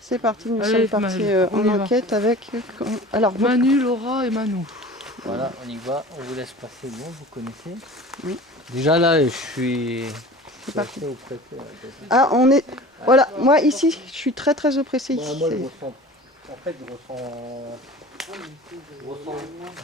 C'est parti, nous sommes partis en enquête avec alors, Manu, Laura et Manou. Voilà, on y va, on vous laisse passer, bon, vous connaissez. Oui. Déjà là, je suis parti. oppressé. Ah, on est... Voilà, moi ici, je suis très très oppressée ici. Moi, je ressens... En fait, je ressens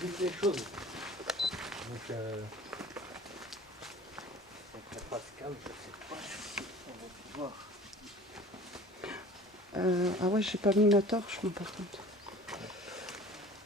vite les choses. Donc, on pas se calme, je sais pas si on va pouvoir. Ah ouais, j'ai pas mis ma torche, moi, par contre.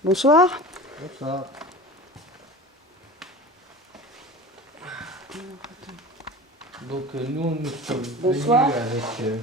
Bonsoir. Bonsoir. Donc nous sommes Bonsoir. venus avec...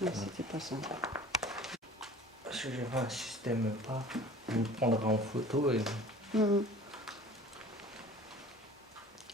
Non, c'était pas ça. Parce que j'ai un système pas, on vous prendra en photo et...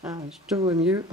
Ah, je te vois mieux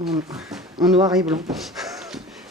en noir et blanc.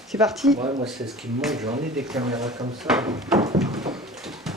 C'est parti. Ouais, moi c'est ce qui me manque, j'en ai des caméras comme ça.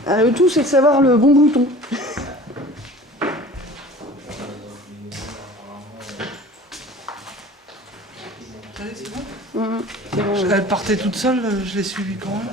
Ah, le tout c'est de savoir le bon bouton. C'est bon C'est bon. Elle partait toute seule, je l'ai suivie quand même.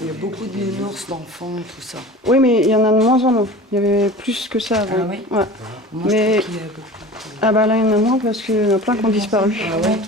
Il y a beaucoup de nounours, d'enfants, tout ça. Oui, mais il y en a de moins en moins. Il y avait plus que ça avant. Ah oui. Ouais. Moi, Mais- je trouve qu'il y a beaucoup. Ah bah là, il y en a moins parce qu'il y en a plein qui ont disparu. Ah ouais. Hein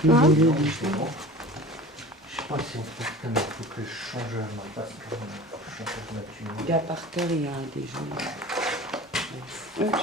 Je sais pas si on peut faire, mais il faut que je change ma passe pour changer de nature. Il y a par terre, il y a des gens.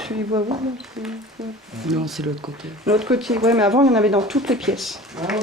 Tu y vois où là Non, c'est l'autre côté. L'autre côté, ouais, mais avant, il y en avait dans toutes les pièces. Ah ouais.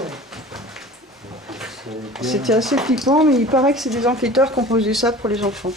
C'était assez flippant, mais il paraît que c'est des enquêteurs qui ont posé ça pour les enfants.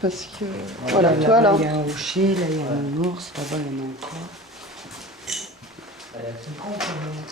Parce que, voilà, Là, toi là. il y a un rocher, là, il y a un nounours, là-bas, il y en a encore. C'est grand quand même.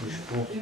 Je pense que...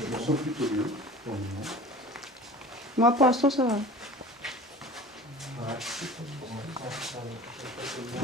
Je me sens plutôt mieux pour le moment. Moi, pour l'instant, ça va.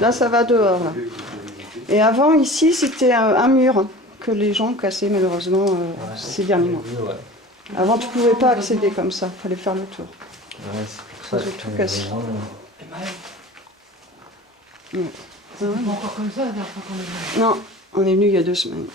Là, ça va dehors. Là. Et avant, ici, c'était un mur que les gens cassaient malheureusement ces derniers mois. Ouais. Avant, tu ne pouvais pas accéder comme ça. Il fallait faire le tour. Ouais, c'est pour ça Ils ont tout cassé. C'est pas encore comme ça la dernière fois qu'on est venu. Non, on est venu il y a 2 semaines.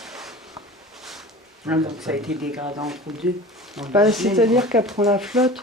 Ah, donc ça a été dégradé entre deux. En Bah, 2 semaines, c'est-à-dire qu'après la flotte,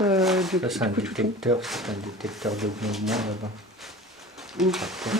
du Ça, c'est un coup, détecteur, c'est un détecteur de mouvement là-bas.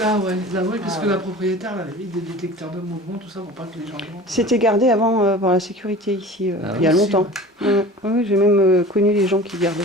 Là, oui, parce Ah que ouais. la propriétaire, elle avait mis des détecteurs de mouvement, tout ça, pour pas que les gens rentrent. c'était gardé avant par la sécurité ici, Ah il y a oui, longtemps. Oui, j'ai même connu les gens qui gardaient.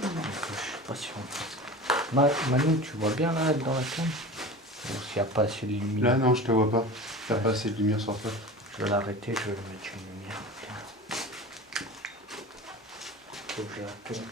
Je sais pas si on peut... Manu, tu vois bien là, dans la cam? s'il n'y a pas assez de lumière. Là, non, je te vois pas. T'as pas assez de lumière sur toi. Je vais l'arrêter, je vais mettre une lumière. Tiens. Faut que je la tourne.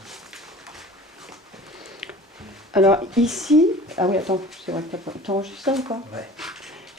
Alors ici, ah oui, attends, c'est vrai que t'enregistres ça ou pas? Ouais.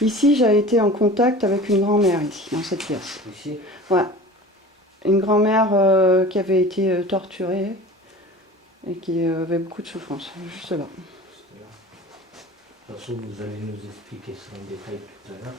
Ici, j'ai été en contact avec une grand-mère ici, dans cette pièce. Ici. Ouais. Une grand-mère qui avait été torturée et qui avait beaucoup de souffrance, juste là. De toute façon, vous allez nous expliquer ça en détail tout à l'heure.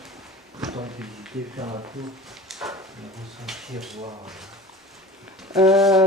Le temps de visiter, faire un tour, et ressentir, voir.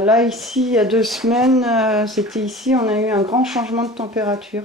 Là, ici, il y a 2 semaines, c'était ici, on a eu un grand changement de température.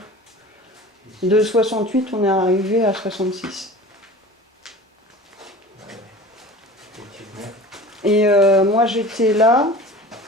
De 68, on est arrivé à 66. Effectivement. Et moi, j'étais là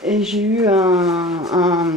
et j'ai eu un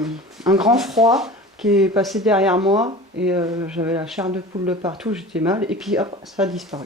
grand froid qui est passé derrière moi et j'avais la chair de poule de partout, j'étais mal. Et puis, hop, ça a disparu.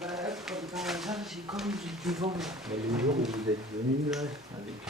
Bah, comme par hasard, j'ai comme du vent là. Mais le jour où vous êtes venu là, avec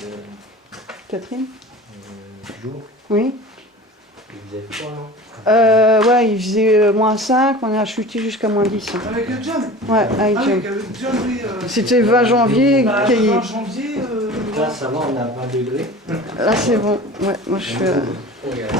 Catherine? jour, Oui. vous êtes quoi non? Ouais, il faisait -5, on a chuté jusqu'à -10. Avec John. Ouais, avec Ah John. oui, avec John, oui. C'était 20 janvier. Bah, qui- en janvier. Là, ça va, on a 20 degrés. Là, c'est bon. Ouais, moi, je suis. Regarde.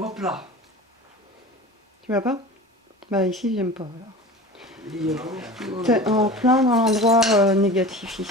Hop là. Tu vas pas? Bah, ici, j'aime pas. T'es en plein dans l'endroit négatif ici.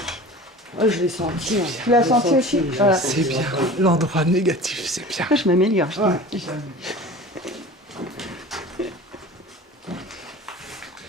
Oh, je l'ai senti. Hein. Tu l'as senti aussi? Voilà. C'est bien. L'endroit négatif, c'est bien. Je m'améliore. je dis.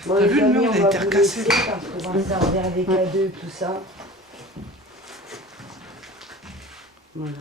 Bon, T'as les vu, le amis, mur, on il a va été vous recassé. laisser parce qu'on va servir des cadeaux, tout ça. Voilà.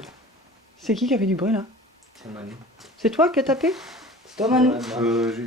C'est qui a fait du bruit là? C'est Manu. C'est toi qui as tapé? C'est toi, Manu?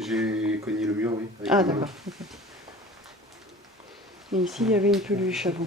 J'ai cogné le mur, oui. avec Ah, le- d'accord. Ok. Et ici, il y avait une peluche avant.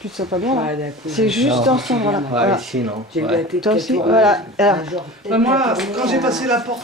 Tu te sens pas bien là? Ouais, d'accord. C'est juste Non. dans cet endroit-là. Ouais, Voilà. ici non. J'ai Ouais. la tête Toi qui a aussi, tourné. voilà. Ah, genre, tête Bah, moi, qui a tourné, quand j'ai passé la porte,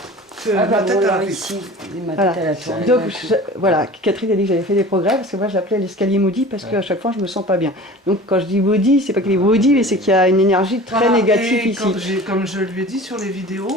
ma bah, tête voilà, a fait. ici, ma Voilà. tête, elle a tourné. Donc d'un coup. voilà, Catherine a dit que j'avais fait des progrès parce que moi je l'appelais l'escalier maudit parce qu'à chaque fois je me sens pas bien. Donc quand je dis maudit, c'est pas qu'il est maudit, mais c'est qu'il y a une énergie très Voilà, négative et ici. comme je lui ai dit sur les vidéos,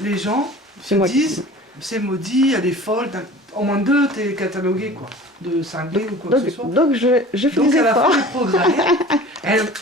les gens se C'est moi qui- disent c'est maudit, elle est folle. Au moins 2, t'es catalogué quoi, de cinglé ou quoi que ce soit. Donc je fais Donc des elle a efforts. fait des progrès.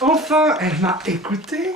Enfin, elle m'a écouté.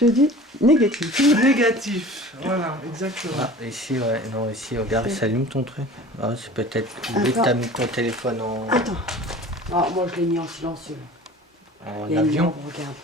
Je dis négatif. Négatif. Voilà, exactement. Ah, ici, ouais, non, ici, regarde, s'allume ton truc. Ah, c'est peut-être. Attends. Oui, t'as mis ton téléphone en, Attends. Ah, moi, je l'ai mis en silencieux. en Il y a une avion. lampe, regarde.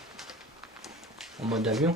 En mode avion.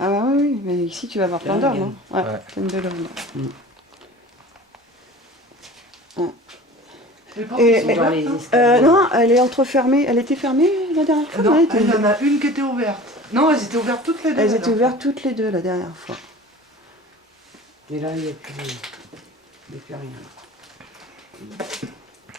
Ah bah oui, oui, mais ici tu vas avoir plein d'heures, non? Ouais, Ouais. c'est une belle heure. Les portes, Et- elles sont On va ouvertes, les hein escaliers. Non, elle est entrefermée. Elle était fermée la dernière fois? Non, elle était- il y en a une qui était ouverte. Non, elles étaient ouvertes toutes les deux. Elles la étaient dernière ouvertes toutes les deux la dernière fois. Et là, il n'y a plus rien.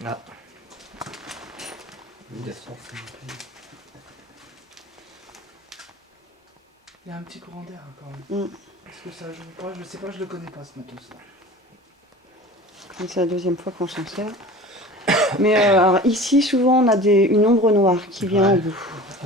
Ah. Il y a un petit courant d'air hein, quand même. Mm. Parce que ça joue pas, je sais pas, je le connais pas ce matos-là. Donc, c'est la deuxième fois qu'on s'en sert. Mais alors, ici, souvent, on a une ombre noire qui vient au bout.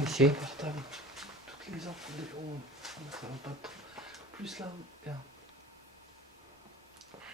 Ici. Portable. Toutes les heures, ça va pas trop. Plus là, bien.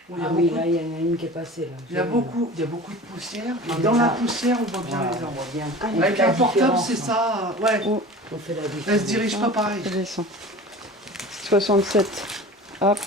Bon, Ah oui, là, il y en a une qui est passée. Là. il y a beaucoup de poussière. Ah, Et dans mais la là- poussière, on voit bien Voilà, les on arbres. voit bien. Ah, On Avec fait la un portable, différence, c'est hein. ça. Ouais. On fait la différence. Elle se dirige pas pareil. Je descends. 67. Hop.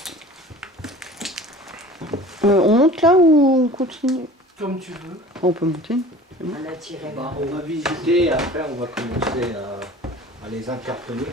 On monte là ou on continue? Comme tu veux. On peut monter. On l'a tiré. Bah, on va visiter et après on va commencer à les interpeller.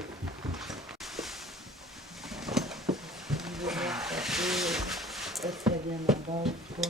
Est-ce qu'il y a bien là-bas ou pas?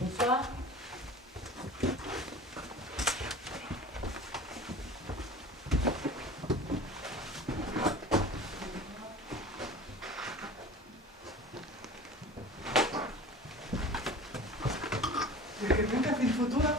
Bonsoir. Il y a quelqu'un qui a fait une photo là?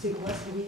C'est quoi ce bruit?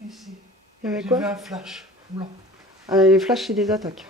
Ici. Il y avait J'ai quoi? vu un flash blanc. Les flashs, c'est des attaques.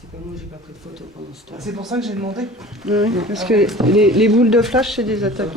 C'est pas moi, j'ai pas pris de photo pendant ce temps. C'est pour ça que j'ai demandé. Oui, parce que les boules de flash, c'est des attaques.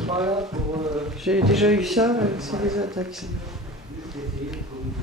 J'ai déjà eu ça, c'est des attaques. ça.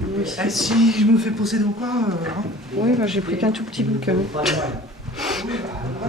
Oui, Eh, si je me fais posséder ou quoi hein. oui bah, j'ai pris qu'un tout petit bouquin. Pas de mal.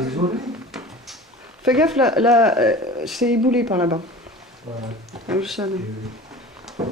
Les autres, Fais gaffe, là, c'est éboulé par là-bas. voilà. Où ça, là Ah,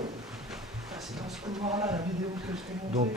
c'est dans ce couloir-là, la vidéo que je t'ai montrée. Donc,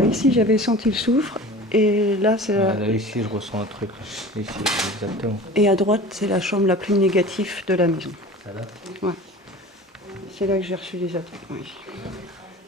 Là, ici, j'avais senti le soufre. Et là, c'est la... là, ici, je ressens un truc. Ici, exactement. Et à droite, c'est la chambre la plus négative de la maison. Ça là. C'est là que j'ai reçu les attaques. Oui.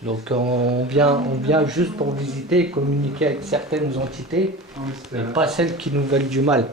Donc, on vient juste pour visiter et communiquer avec certaines entités, mais pas celles qui nous veulent du mal.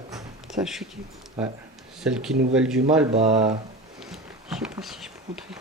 Ça a chuté. Ouais. Celles qui nous veulent du mal, bah, Je sais pas si je peux rentrer.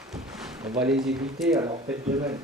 on va les éviter, alors faites de même.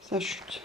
Ça chute.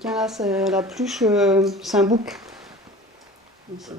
Tiens, là, c'est la pluche, c'est un bouc. Ici.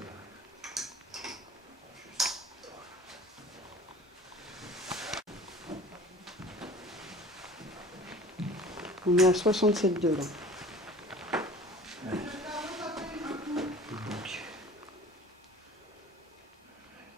On est à 67,2 là.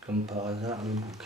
Comme par hasard, le bouc.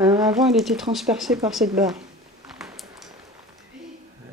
Alors avant, il était transpercé par cette barre.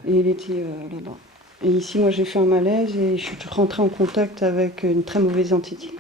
Et il était là-bas. Et ici, moi, j'ai fait un malaise et je suis rentrée en contact avec une très mauvaise entité.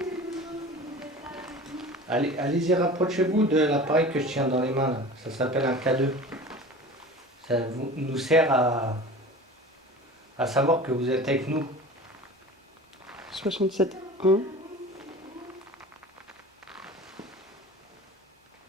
Allez-y, rapprochez-vous de l'appareil que je tiens dans les mains. Là. Ça s'appelle un K2. Ça nous sert à savoir que vous êtes avec nous. 67,1.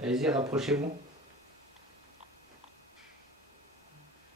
Allez-y, rapprochez-vous.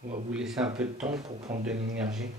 On va vous laisser un peu de temps pour prendre de l'énergie.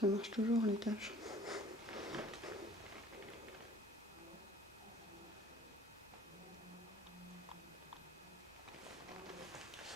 Ça marche toujours, les tâches.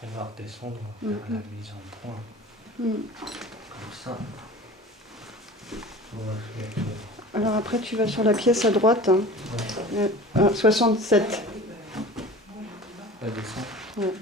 Ça va redescendre, on va faire la mise en point. Comme ça. On va se mettre... Alors après, tu vas sur la pièce à droite. Hein. 67. Ça descend. Ouais.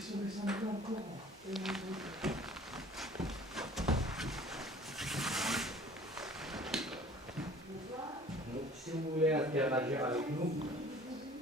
Donc, si vous voulez interagir avec nous,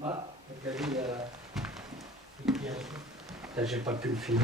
regardez, il y a... Là, j'ai pas pu le filmer.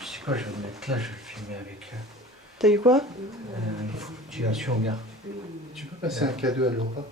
Je sais quoi, je vais me mettre là, je vais le filmer avec T'as eu quoi? une fluctuation, regarde. Tu peux passer un cadeau à Laura?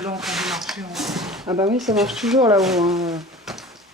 Elle a entendu marcher en... Ah bah oui, ça marche toujours là-haut. Hein.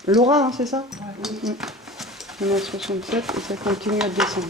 Laura, hein, c'est ça? Ouais. On est à 67 et ça continue à descendre.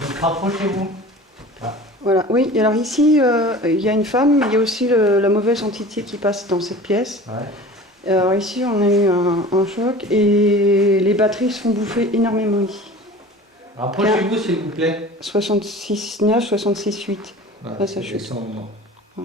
Donc, rapprochez-vous. Voilà, oui, et alors ici, il y a une femme, mais il y a aussi la mauvaise entité qui passe dans cette pièce. Ouais. Alors ici, on a eu un choc et les batteries se font bouffer énormément ici. Rapprochez-vous, s'il vous plaît. 66,9, 66,8. Ouais, Là, ça chute. descend. Ouais.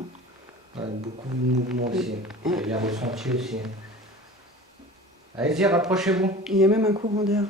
Ouais, beaucoup de mouvements aussi. Il a ressenti aussi. Allez-y, rapprochez-vous. Il y a même un courant d'air,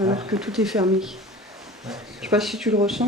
alors que tout est fermé. Ouais, Je sais pas si tu le ressens,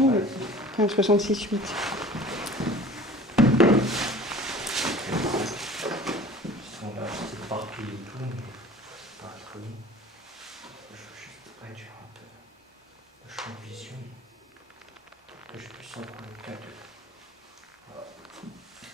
mais 66,8. C'est partout et tout, mais c'est pas trop long. Je veux juste réduire un peu le champ de vision que je puisse encore le cadre.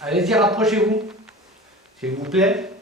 Allez-y, rapprochez-vous, s'il vous plaît.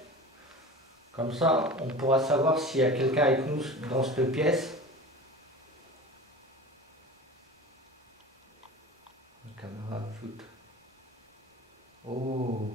Comme ça, on pourra savoir s'il y a quelqu'un avec nous dans cette pièce. La caméra floute. Oh,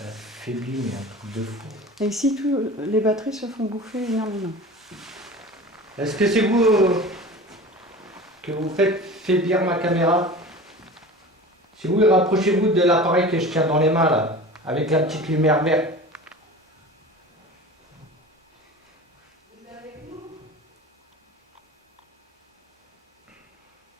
elle a faibli, mais un truc de fou. Et ici, les batteries se font bouffer énormément. Est-ce que c'est vous que vous faites faiblir ma caméra? Si oui, rapprochez-vous de l'appareil que je tiens dans les mains là, avec la petite lumière verte.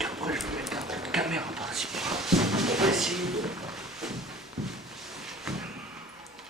Après, je vais mettre un truc de caméra par-ci. On va essayer.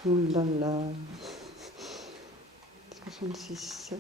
Oh là là. 66,7.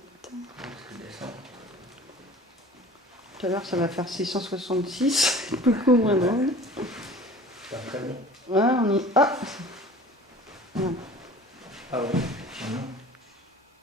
Tout à l'heure, ça va faire 666. Beaucoup moins drôle. Pas très bon. Ouais, on y... Ah ouais. Ah oui, effectivement.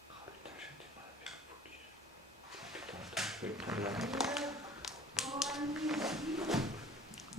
Ah putain, j'ai du mal à faire le focus. Putain, attends, je vais prendre la main.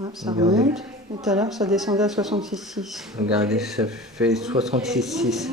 Ah, ça Regardez. remonte. Et tout à l'heure, ça descendait à 66,6. Regardez, ça fait 66,6.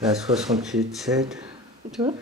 Là, 68,7. Tu vois?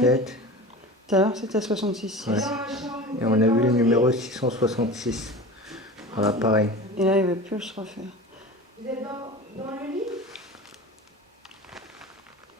7. Tout à l'heure, c'était à 66,6. Ouais. Et on a vu le numéro 666. Voilà, pareil. Et là, il ne veut plus se refaire. Vous êtes dans le lit?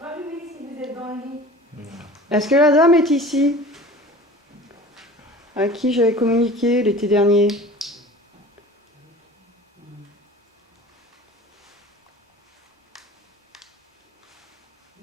Rallumez si vous êtes dans le lit. Est-ce que la dame est ici? À qui j'avais communiqué l'été dernier?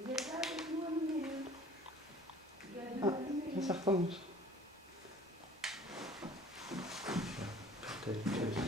Vous êtes là avec nous au milieu. Ah, ça recommence. Peut-être que si.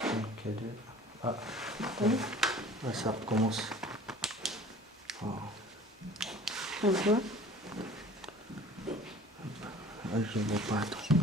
Tu prends le cadet. Ah. Ah, ça recommence. Oh. On voit. Ah, je ne vois pas, attends.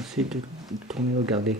Essaye de tourner, regardez.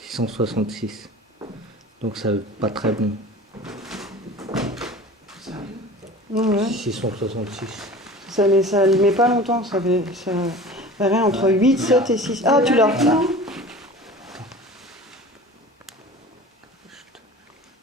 666. Donc ça veut pas très bon. Ouais. 666. Ça ne met pas longtemps, ça varie entre 8, 7 et 6. Ah, tu l'as là.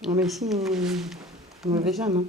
Non, mais ici, une mauvaise âme. Hein.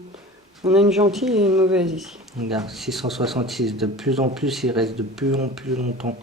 On a une gentille et une mauvaise ici. Regarde, 666. De plus en plus, il reste de plus en plus longtemps.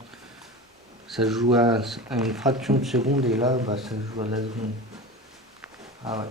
Ça joue à une fraction de seconde et là, bah, ça joue à la seconde. Ah ouais,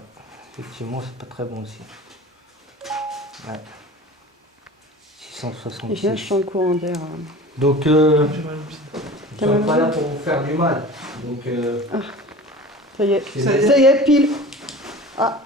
effectivement, c'est pas très bon aussi. Ouais. Et là, je 666. sens le courant d'air. Donc, J'ai mal au pied. nous sommes pas là pour vous faire du mal. Donc, Ça y est, C'est ça bon. y est, pile. Ah,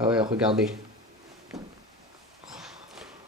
ah ouais, regardez.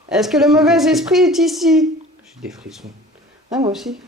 est-ce que le mauvais esprit est ici? J'ai des frissons. Ah, moi aussi.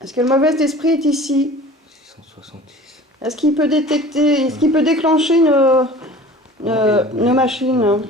Est-ce que le mauvais esprit est ici? 666. Est-ce qu'il peut détecter, est-ce qu'il peut déclencher nos machines?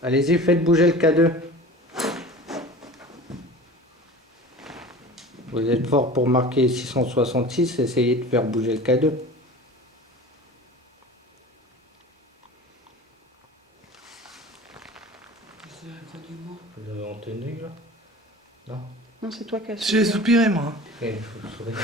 Allez-y, faites bouger le K2. Vous êtes fort pour marquer 666, essayez de faire bouger le K2. Vous avez entendu là? Non? Non, c'est toi qui as J'ai soupiré, moi. Ok, il faut le sourire.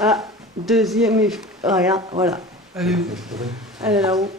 Ah, deuxième. Ah, regarde, voilà. Allez, où? Elle est là-haut.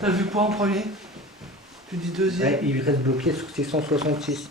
T'as vu quoi en premier? Tu dis deuxième? Ouais, il reste bloqué sur 666.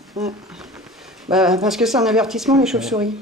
Bah, parce que c'est un avertissement, les chauves-souris.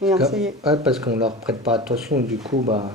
Regarde, ça y est. Ouais, parce qu'on leur prête pas attention, du coup, bah,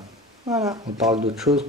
Voilà. on parle d'autre chose.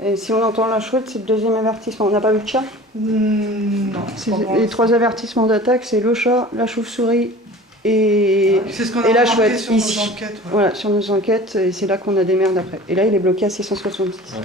Et si on entend la chouette, c'est le deuxième avertissement. On n'a pas vu de chat? Non. C'est pas pour les l'instant. 3 avertissements d'attaque, c'est le chat, la chauve-souris et... C'est ce qu'on et a la remarqué chouette, sur ici. nos enquêtes. Ouais. Voilà, sur nos enquêtes, et c'est là qu'on a des merdes après. Et là, il est bloqué à 666. Ouais.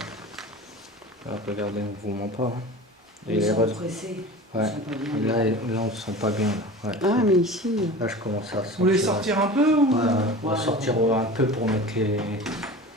Ah, regardez, on vous ment pas. Hein. Et Ils les sont restes- pressés. Ouais. Ils sont pas bien. Là, on se sent pas bien. Là, ouais. Ah, mais ici... Là, je commence à sentir. Vous voulez sortir un peu ou... Ouais, on va Ouais. sortir un peu pour mettre les.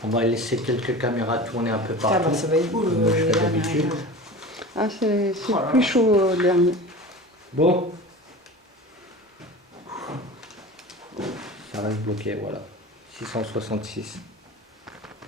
On va laisser quelques caméras tourner un peu Ah bah partout. ça va être beau Moi, je le fais dernier d'habitude. réglage. Ah, c'est Oh là plus là. chaud le dernier. Bon. Ça reste bloqué, voilà. 666.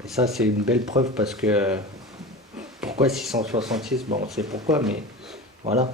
Et ça, c'est une belle preuve parce que. Pourquoi 666? Bon, on sait pourquoi, mais voilà.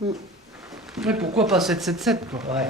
Mais pourquoi pas 777 quoi? Ouais.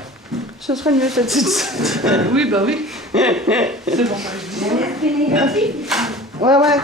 Ce serait mieux cette suite. Oui, bah oui. C'est bon. Il y a un esprit négatif. Ouais, ouais.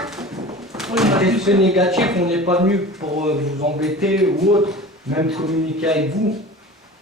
Test négatif, on n'est pas venu pour vous embêter ou autre, même communiquer avec vous.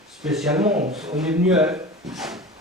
Spécialement, on est venu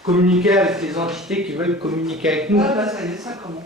communiquer avec les entités qui veulent communiquer avec nous. Ah bah ça y est, ça commence.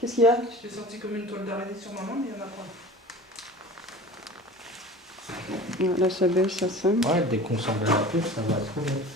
Qu'est-ce qu'il y a? J'étais sorti comme une toile d'araignée sur maman, mais il y en a pas. Là, ça baisse, ça sonne. Ouais, dès qu'on sort de la pub, ça va se remettre.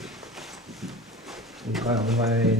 On va aller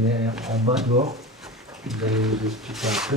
en bas dehors. Vous allez vous expliquer un peu.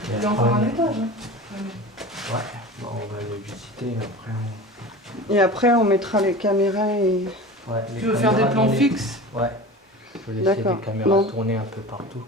Et Il y a après, encore un étage. Hein. Ouais, bon, on va aller visiter et après Et après, on mettra les caméras et... Ouais, les Tu veux faire des caméras plans dans les- fixes? Ouais. Je vais laisser D'accord. les caméras Bon. tourner un peu partout.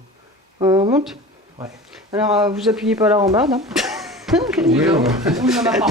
On monte? Ouais. Alors, vous appuyez pas la rambarde, hein. Oui, on va Oui, il y en a pas.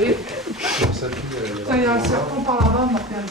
Oui. faire ça. Putain, il y a un serpent par là-bas, Morgane.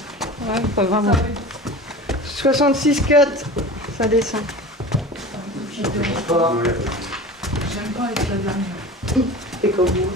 Ouais, pas vraiment. Ça, 66,4, ça descend. je te dérange pas. J'aime pas être la dernière. Et comme vous.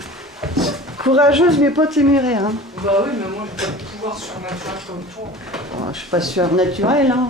Courageuse, mais pas téméraire, hein. Bah oui, mais moi, j'ai pas de pouvoir surnaturel comme toi. Oh, je suis pas surnaturelle, hein.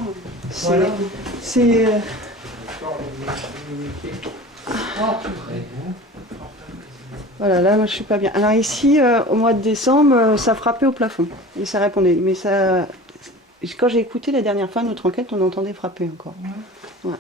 C'est... Voilà. C'est... Voilà, là, moi, je suis pas bien. Alors ici, au mois de décembre, ça frappait au plafond. Et ça répondait. Mais ça... Quand j'ai écouté la dernière fois notre enquête, on entendait frapper encore. Ouais.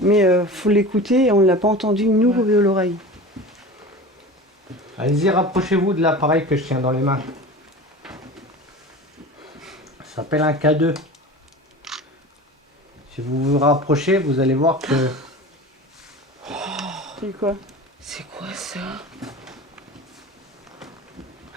Mais faut l'écouter et on ne l'a pas entendu, nous, Ouais. de l'oreille. Allez-y, rapprochez-vous de l'appareil que je tiens dans les mains. Ça s'appelle un K2. Si vous vous rapprochez, vous allez voir que... C'est quoi? C'est quoi ça?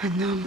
Un homme.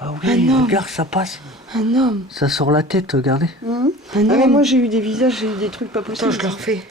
Ah oui, regarde, ça passe. Un homme. Ça sort la tête, regardez. Mhm. Un Ah, mais homme. moi, j'ai eu des visages, j'ai eu des trucs pas possibles. Attends, je le refais.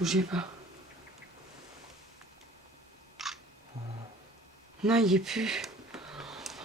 Bougez pas. Non, il y est plus.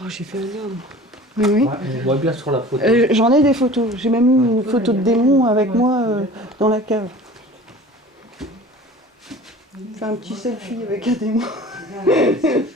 Oh, j'ai fait un homme. Oui, oui. on voit bien sur la photo. J'en ai des photos. J'ai même eu une photo de démon avec moi dans la cave. Faire un petit selfie avec un démon.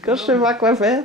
Quand je sais pas quoi faire.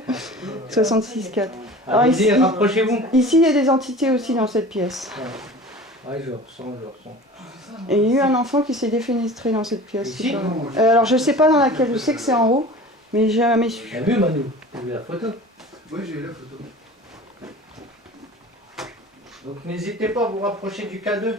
66,4. Alors Allez-y, ici, rapprochez-vous. ici, il y a des entités aussi dans cette pièce. Ouais, je ressens, je ressens. Et il y a eu un enfant qui s'est défenestré dans cette pièce. Ici? Alors je sais pas dans laquelle, je sais que c'est en haut, mais j'ai jamais su. T'as vu, Manu? T'as vu la photo? Oui, j'ai eu la photo. Donc n'hésitez pas à vous rapprocher du K2.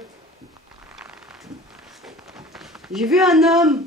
J'ai vu un homme.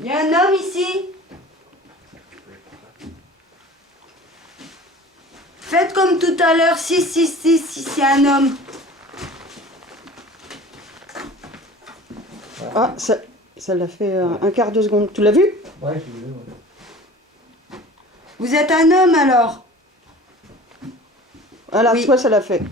Il y a un homme ici. Faites comme tout à l'heure. 666, si c'est un homme. Ah, ça l'a fait un quart de seconde. Tu l'as vu? Ouais, j'ai vu, ouais. Vous êtes un homme alors? Voilà, Oui. toi, ça l'a fait.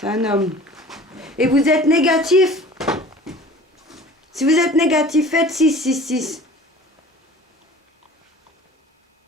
C'est un homme. Et vous êtes négatif? Si vous êtes négatif, faites 666.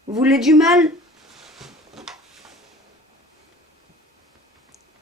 Vous voulez du mal?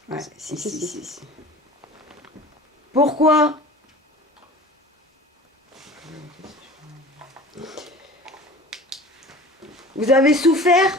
Ouais, 666. Pourquoi? Vous avez souffert?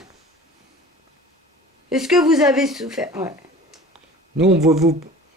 Est-ce que vous avez souffert? Ouais. Nous,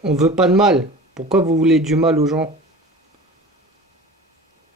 on veut pas de mal. Pourquoi vous voulez du mal aux gens?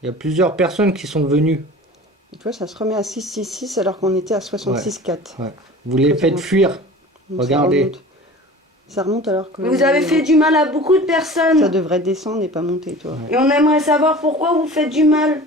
Il y a plusieurs personnes qui sont venues. Et toi, ça se remet à 666 alors qu'on était à 66,4. Ouais. Vous les faites fuir. Donc, Regardez. Ça remonte. Ça remonte alors que... Vous avez fait du mal à beaucoup de personnes. Ça devrait descendre et pas monter, toi. Et on aimerait savoir pourquoi vous faites du mal.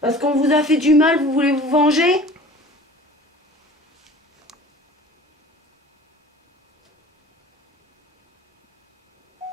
Parce qu'on vous a fait du mal, vous voulez vous venger?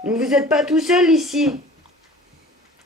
Vous n'êtes pas tout seul ici.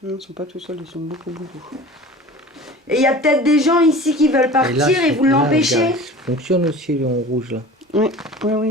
Non, ils sont pas tout seuls, ils sont beaucoup. Et il y a peut-être des gens ici qui veulent Et partir là, et vous là, l'empêchez. regarde, ça fonctionne aussi en rouge là. Oui,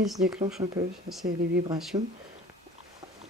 il se déclenche un peu. Ça, c'est les vibrations.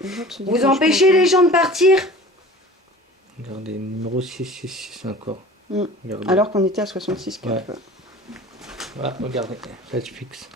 Les autres se Vous déclenchent empêchez pas. les gens de partir. Regardez, numéro 666 encore. Mm. Regardez. Alors qu'on était à 66,4. Ouais. Voilà, regardez, ça se fixe.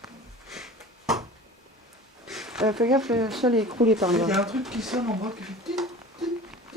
Fais gaffe, le sol est écroulé par Il là. y a un truc qui sonne en bas qui fait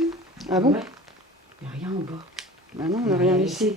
tit. Ah bon? Il n'y a rien en bas. Bah non, on n'a rien ici.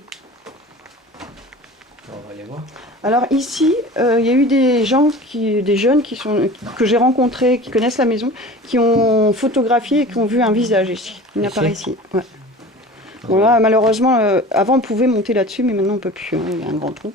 On va aller voir. Alors ici, il y a eu des gens, des jeunes que j'ai rencontrés, qui connaissent la maison, qui ont photographié et qui ont vu un visage ici. Il Ici apparaît ici. Ouais. Voilà, malheureusement, avant on pouvait monter là-dessus, mais maintenant on peut plus. Hein, il y a un grand trou.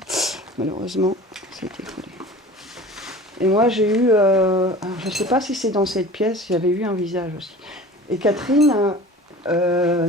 Malheureusement, ça a été écroulé. Et moi j'ai eu, alors, je sais pas si c'est dans cette pièce, j'avais eu un visage aussi. Et Catherine,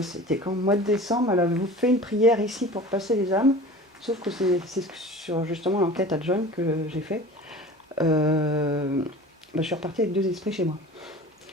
c'était quand, au mois de décembre, elle avait fait une prière ici pour passer les âmes. Sauf que c'est sur justement l'enquête à John que j'ai fait. Je suis repartie avec 2 esprits chez moi.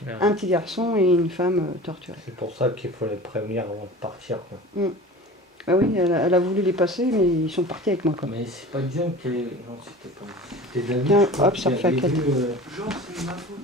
Ouais. Un petit garçon et une femme torturée. C'est pour ça qu'il faut les prévenir avant de partir. Quoi. Ah oui, elle a voulu les passer, mais ils sont partis avec moi. Quoi. Mais c'est pas John qui est. Non, c'était pas. C'était David. Tiens, je crois, hop, qui ça refait avait la quête. vu, Genre, c'est ma faute.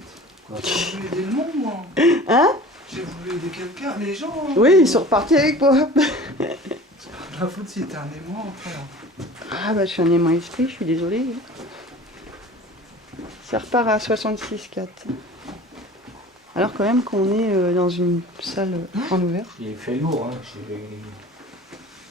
quoi. J'ai voulu aider le monde, moi. Hein? J'ai voulu aider quelqu'un. Les gens. Oui, ils sont repartis avec moi. C'est pas ma faute si t'es un aimant, frère. Ah bah je suis un aimant esprit, je suis désolée. Ça repart à 66,4. Alors quand même qu'on est dans une salle en ouvert. Il fait lourd, hein.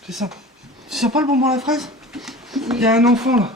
C'est ça. Tu sens pas le bonbon à la fraise? Il y a un enfant là.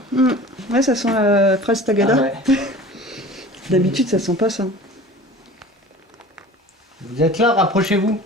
Ouais, ça sent la fraise tagada. Ah ouais. D'habitude, ça sent pas ça. Vous êtes là, rapprochez-vous.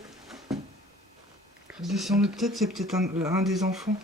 Descends-le peut-être, c'est peut-être un des enfants.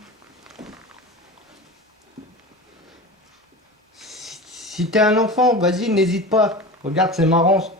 Si t'es un enfant, vas-y, n'hésite pas. Regarde, c'est marrant.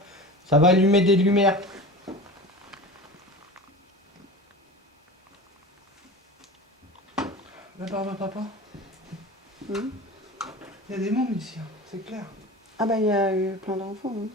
Ça va allumer des lumières. La barbe à papa. Mhm. Il y a des mômes ici, hein, c'est clair. Ah bah il y a eu plein d'enfants. Hein.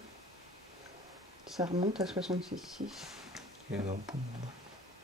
Ça remonte à 66,6. Il y avait un boom.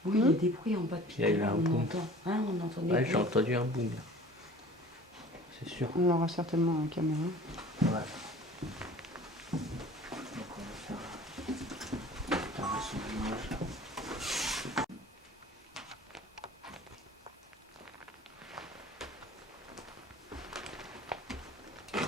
Oui, il y a des bruits en bas de Il y a eu Pierre, un on boom. entend. Hein, on entend des Ouais, bruits. j'ai entendu un boom. C'est sûr. On aura certainement un caméra. Ouais. Donc on va faire un sondage.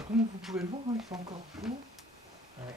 Comme vous pouvez le voir, hein, il fait encore chaud. Ouais.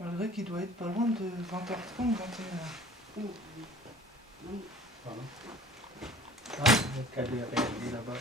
Malgré qu'il doit être pas loin de 20h30, 21h. Pardon. Ah, le cadet est réalisé là-bas.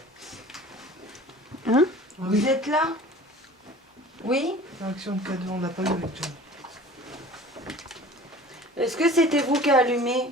Hein? Vous êtes là? Oui? Réaction de cadeau, on l'a pas eu avec John. Est-ce que c'était vous qui a allumé?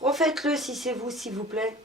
Refaites-le si c'est vous, s'il vous plaît.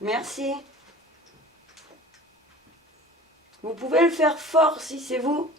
Merci. Vous pouvez le faire fort si c'est vous.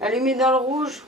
Allumez dans le rouge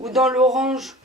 ou dans l'orange.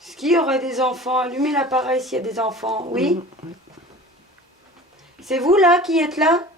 Est-ce qu'il y aurait des enfants? Allumez l'appareil s'il y a des enfants. Oui? C'est vous là qui êtes là?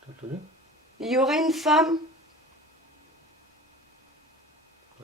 T'as entendu? Il y aurait une femme?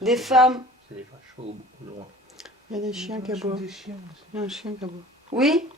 Des femmes? C'est des vaches au loin. Il y a des chiens qui aboient. Des chiens aussi. Il y a un chien qui aboie. Oui?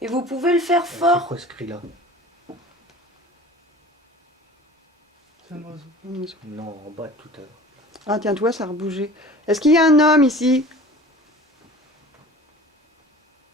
Et vous pouvez le faire C'est fort? quoi ce cri-là? C'est un oiseau. Non, en bas tout à l'heure. Ah tiens, toi, ça a rebougé. Est-ce qu'il y a un homme ici?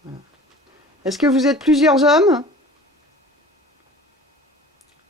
Voilà. Est-ce que vous êtes plusieurs hommes?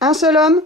Un seul homme?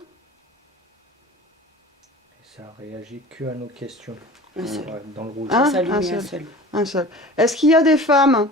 Ça réagit que à nos questions. Un seul. Ouais, dans le rouge. Hein? S'allumer Un un seul. seul. Un seul. Est-ce qu'il y a des femmes?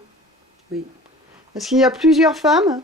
Oui. Est-ce qu'il y a plusieurs femmes?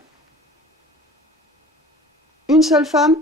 Une seule femme?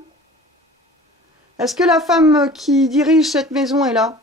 Est-ce que la femme qui dirige cette maison est là?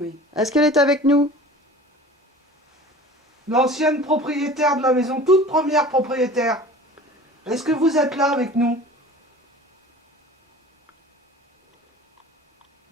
Oui. Est-ce qu'elle est avec nous? L'ancienne propriétaire de la maison, toute première propriétaire. Est-ce que vous êtes là avec nous?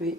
Oui.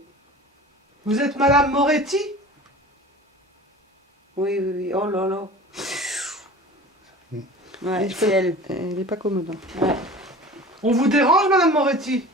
Vous êtes Madame Moretti? Oui, oui, oui. Oh là là. Ouais, Je c'est peux- elle. Elle n'est pas commode. Hein. Ouais. On vous dérange, Madame Moretti?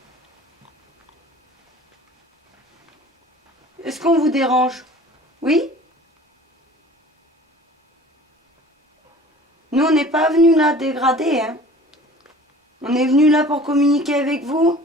Est-ce qu'on vous dérange? Oui? Nous, on n'est pas venus là dégrader, hein. On est venus là pour communiquer avec vous.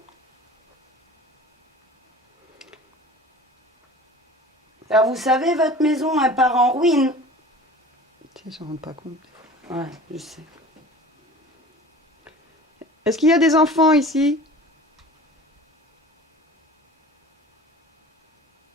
Alors, vous savez, votre maison, elle part en ruine. Ils ne s'en rendent pas compte. Des fois. Ouais, je sais. Est-ce qu'il y a des enfants ici?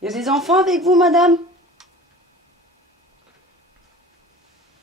Il y a des enfants avec vous, madame?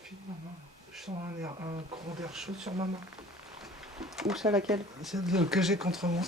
File, maman. Je sens un courant d'air chaud sur ma main. Où ça, laquelle? Celle que j'ai contre moi.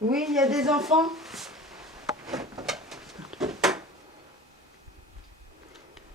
Oui, il y a des enfants.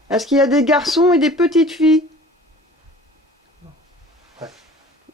Est-ce qu'il y a des garçons et des petites filles?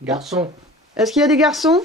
Garçon. Est-ce qu'il y a des garçons?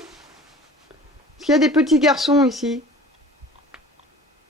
Est-ce qu'il y a des petits garçons ici?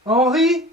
Henri?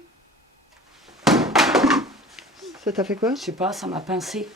Ça t'a fait quoi? Je sais pas, ça m'a pincé.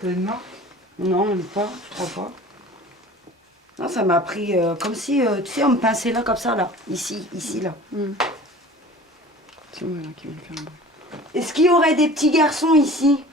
T'as une marque? Non, même pas, je crois pas. Non, ça m'a pris comme si, tu sais, on me pinçait là, comme ça, là. Ici, là. C'est moi là qui viens de faire un bruit. Est-ce qu'il y aurait des petits garçons ici?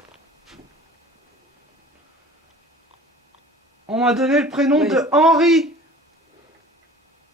On m'a donné le prénom Oui. de Henri.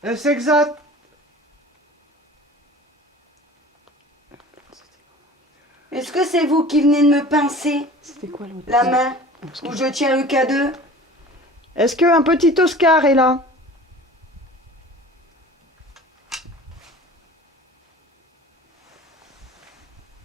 Est-ce exact? Est-ce que c'est vous qui venez de me pincer C'était quoi l'autre? la main où je tiens le K2? Est-ce qu'un petit Oscar est là?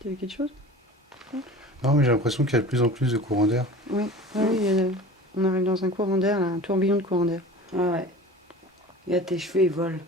Tu as quelque chose? Non, mais j'ai l'impression qu'il y a de plus en plus de courants d'air. Oui, oui, on arrive dans un courant d'air, là, un tourbillon de courant d'air. Ah ouais. Il y a tes cheveux, ils volent.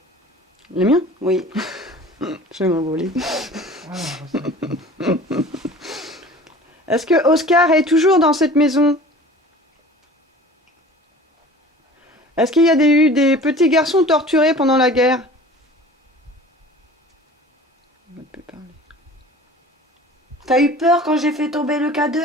Les miens? Oui. Je vais m'envoler. Ah, Est-ce que Oscar est toujours dans cette maison? Est-ce qu'il y a eu des petits garçons torturés pendant la guerre? On ne peut parler. T'as eu peur quand j'ai fait tomber le K2?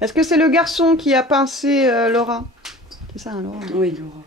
Est-ce que c'est le garçon qui a pincé Laura? C'est ça, hein, Laura? Oui, Laura.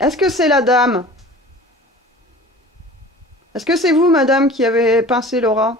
Est-ce que c'est la dame? Est-ce que c'est vous, madame, qui avez pincé Laura?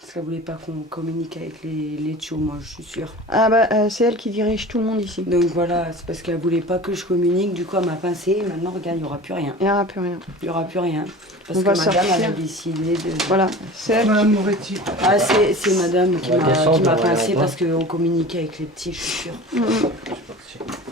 Parce qu'elle voulait pas qu'on communique avec les tchos, moi, je suis sûre. Ah bah, c'est elle qui dirige tout le monde ici. Donc voilà, c'est parce qu'elle voulait pas que je communique, du coup elle m'a pincé, et maintenant regarde, il n'y aura plus rien. Il n'y aura plus rien. Il n'y aura plus rien. Parce On que va madame sortir. elle a décidé de... Voilà, c'est elle. Madame Moretti. Ah, c'est madame qui On va descendre, m'a on va pincé aller en bas. parce qu'on communiquait avec les petits, je suis sûre. Mm, mm. Je sais pas si-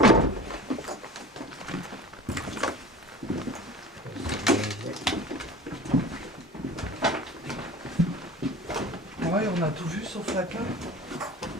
Ouais, on a tout vu sauf la cave.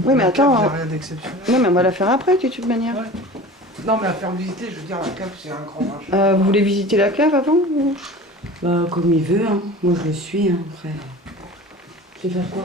Oui, mais La cave, attends. il y a rien d'exceptionnel. Non, mais on va la faire après, de toute manière. Ouais. Non, mais à faire visiter, je veux dire, la cave, c'est un grand machin. Vous voulez visiter la cave avant ou... Bah, comme il veut, hein. Moi je le suis, hein, après. Tu veux faire quoi?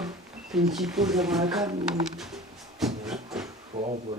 Fais une petite pause devant la cave ou... Bon, on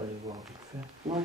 va aller voir vite fait. Ouais.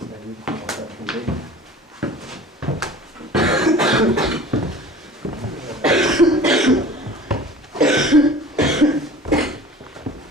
La nuit commence à tomber.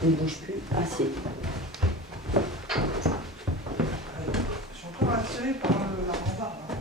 On ne bouge plus. Ah si. Je suis encore attiré par la rambarde. Hein.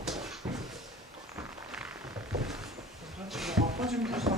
Toi, tu n'auras pas du tout ça.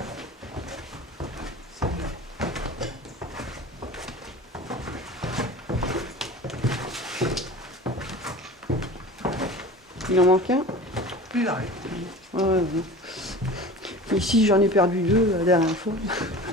C'est bien. Il en manque un? Puis il arrive. Ouais, ouais. Ici, j'en ai perdu deux la dernière fois.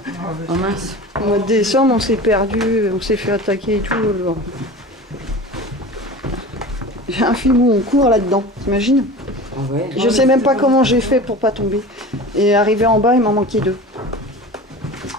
Ah, mais Oh mince. Au mois de décembre, on s'est perdu, on s'est fait attaquer et tout. Alors. J'ai un film où on court là-dedans, t'imagines? Ah ouais. Je sais même pas comment j'ai fait pour pas tomber. Et arrivé en bas, il m'en manquait deux.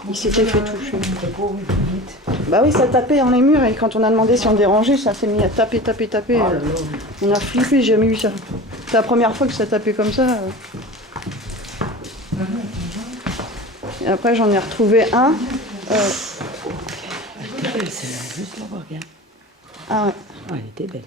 Il s'était fait toucher. T'as couru plus vite. Bah oui, ça tapait dans les murs et quand on a demandé si on dérangeait, ça s'est mis à taper. Oh là là. On a flippé, j'ai jamais vu ça. C'est la première fois que ça tapait comme ça. Et après, j'en ai retrouvé un. Belle celle-là, juste la voir, regarde. Ah ouais. Ah, elle était belle.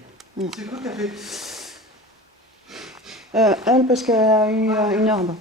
c'est quoi que t'as fait? Elle, parce qu'elle a eu une herbe.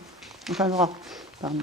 Enfin, Laura. Pardon.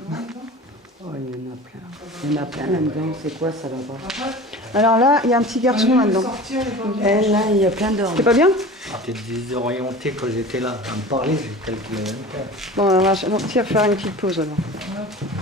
Oh, il y en a plein. Il y en a plein là-dedans. C'est quoi ça là-bas? Après, Alors là, il y a un petit garçon on a eu là-dedans. sortir, elle est pas bien. Là, il y a plein d'or. C'est pas bien? Ah, t'es désorienté quand j'étais là. À me parler, j'ai calculé même pas. Bon, on va sortir faire une petite pause alors.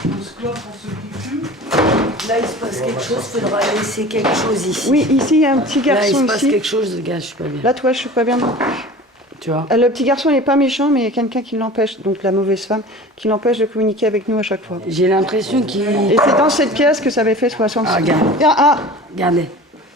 Le squat pour ceux qui fument. Là, il se passe quelque chose. Il faudra laisser quelque chose ici. Oui, ici, il y a un petit Là, il garçon se passe ici. quelque chose, gars. Je suis pas bien. Là, toi, je suis pas bien non plus. Tu vois? Le petit garçon, il est pas méchant, mais il y a quelqu'un qui l'empêche, donc la mauvaise femme, qui l'empêche de communiquer avec nous à chaque fois. J'ai l'impression qu'il. Et c'est dans cette pièce que ça avait fait 60. Ah, regarde. Regardez.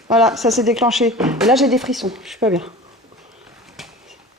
Voilà, ça s'est déclenché. Et là, j'ai des frissons. Je suis pas bien.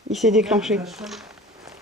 Il s'est déclenché.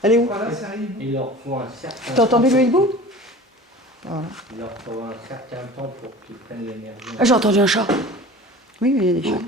Elle est où? Voilà, c'est un hibou. Il leur faut un certain T'as entendu temps le pour- hibou? Voilà. Il leur faut un certain temps pour qu'ils prennent l'énergie. Ah, j'ai entendu un chat. Oui, mais il y a des chats.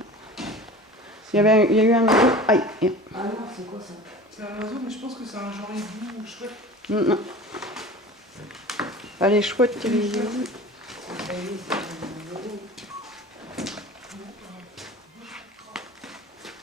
Il y a eu un hibou. Aïe. Ah non, c'est quoi ça? C'est un oiseau, mais je pense que c'est un genre hibou ou chouette. Non. Allez, chouette, tu les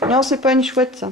Non, c'est pas une chouette, ça.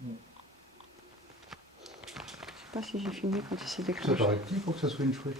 Je sais pas si j'ai filmé quand il s'est Ça déclenché. paraît petit pour que ça soit une chouette.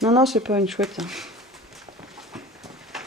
quoi. Non, c'est pas une chouette, ça.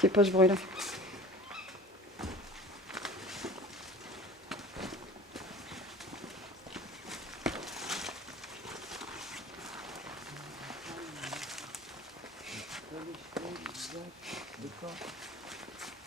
C'est pas ce bruit-là.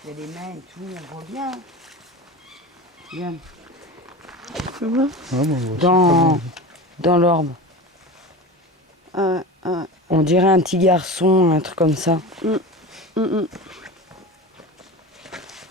Il y a des mains et tout, on voit bien. Bien. Tu vois? Ah, bon, on voit super Dans l'orbe. On dirait un petit garçon, un truc comme ça.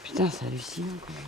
Putain, c'est hallucinant quand même.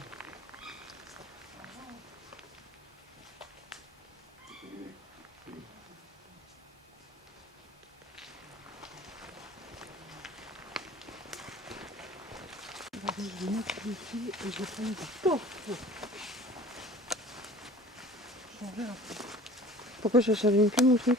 Pourquoi ça s'allume plus, mon truc?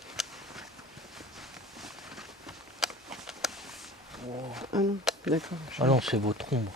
Ah non, d'accord. Ah non, c'est votre ombre.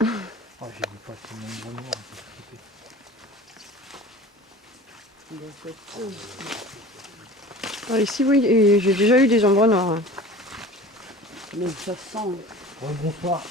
Ah, j'ai vu pas tout le monde noir, j'ai flippé. Ah, ici, oui, et j'ai déjà eu des ombres noires. Hein. Mais ça sent. Bonsoir.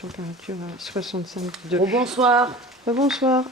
Température à 65 degrés. Oh, bonsoir. Bonsoir.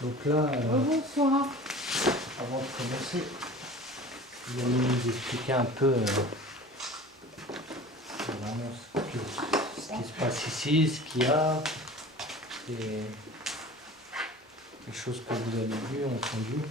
Donc là, Bonsoir. avant de commencer, il va nous expliquer un peu vraiment ce qui se passe ici, ce qu'il y a, et les choses que vous avez vues, entendues.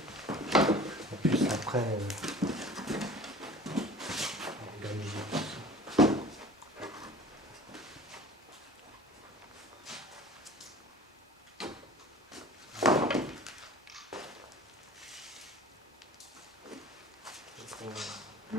Et puis après, organiser tout ça.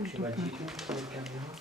Tu m'as dit où pour le carburant?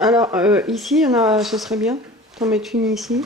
Alors, ici, il y en a, ce serait bien. T'en mets une ici.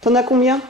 T'en as combien?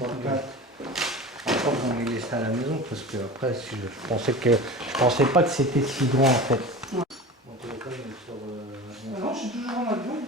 Encore j'en ai laissé à la maison parce que après je pensais pas que c'était si grand en fait. Mon téléphone est sur Ah non, je suis toujours en avion.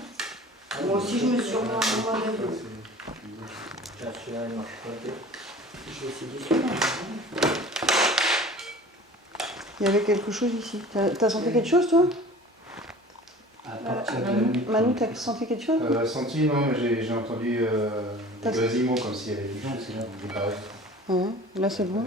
Moi aussi, je me suis remis en mode avion. Tiens, celui-là il marche pas. Je vais essayer celui-là. Il y avait quelque chose ici. T'as senti quelque chose, toi? À partir de Manu, t'as senti quelque chose? senti, non, mais j'ai entendu T'as- des grésillements comme s'il y avait des gens qui paraissent. Ouais, là, c'est bon.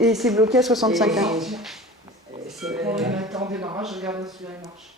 Et c'est bloqué à 65 ans. Quand on est en démarrage, regarde celui-là, il marche.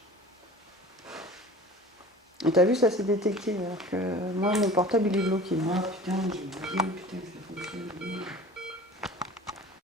Et t'as vu, ça s'est détecté, alors que moi, mon portable, il est bloqué. Ah putain, j'ai vu, putain, ça fonctionne bien.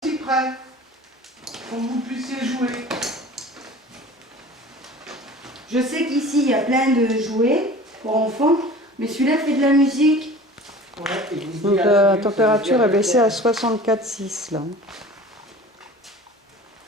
Si prêt, pour que vous puissiez jouer. Je sais qu'ici, il y a plein de jouets pour enfants, mais celui-là fait de la musique. Donc la température est baissée à 64,6 là.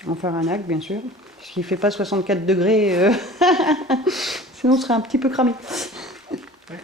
En Fahrenheit, bien sûr. Parce qu'il ne fait pas 64 degrés. Sinon, on serait un petit peu cramé. Ouais,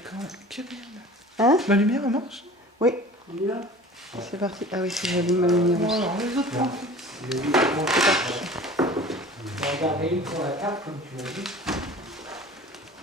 quand même. Tiens, Hein? ma lumière, elle marche? Oui, Là. c'est parti. Ah oui, si j'allume ma lumière Non, aussi. non, les autres pas. On va garder une pour la carte comme tu m'as dit.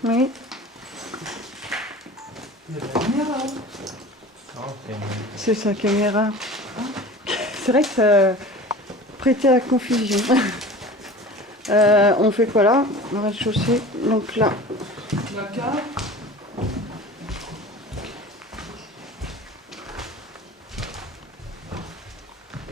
Oui. Il y a de la lumière là. Non, C'est sa caméra. C'est vrai que ça prêtait à confusion. On fait quoi là? Le rez-de-chaussée. Donc là, La cave.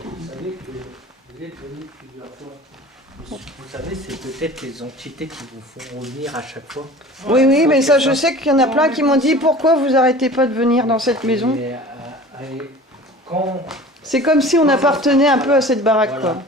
vous savez que vous êtes venu plusieurs fois. Vous savez, c'est peut-être les entités qui vous font revenir à chaque fois. oui, oui, mais ça, je sais qu'il y en a plein qui m'ont dit pourquoi vous arrêtez pas de venir dans cette maison. Et, quand C'est comme si on appartenait un peu à cette baraque, Voilà. quoi.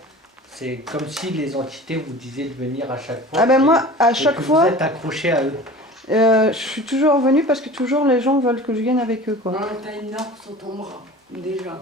C'est comme si les entités vous disaient de venir à chaque fois. Ah ben moi, à et chaque que fois, vous êtes accroché à eux. je suis toujours revenue parce que toujours les gens veulent que je vienne avec eux, quoi. T'as une arme sur ton bras, déjà.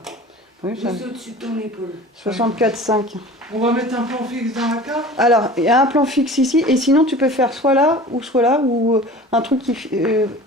Oui, ça... Juste au-dessus de ton épaule. 64,5. On va mettre un plan fixe dans la cave. Alors, il y a un plan fixe ici, et sinon tu peux faire soit là, ou un truc qui...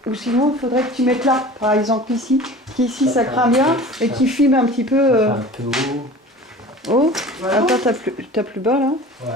ou sinon, il faudrait que tu mettes là, par exemple ici, qui ici ça craint bien, et qui filme un petit peu Un peu haut. haut. Voilà. Attends, t'as plus bas là. Ouais.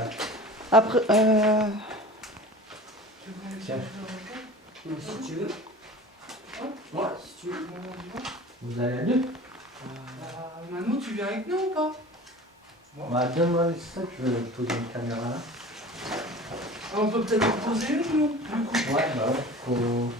Après, Tiens. Si tu veux. Ouais, si tu veux. Vous allez à deux. Manu, tu viens avec nous ou pas? Bah, donne-moi ça, je vais poser une caméra là. On peut peut-être en poser une, nous, du coup. Ouais, bah ouais. Faut...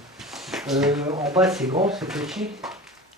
en bas, c'est grand, c'est petit.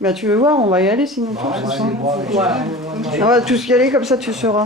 bah tu veux voir, on va y aller sinon. Bah, tous on va ensemble. aller voir. On va tous y aller, comme ça tu sauras.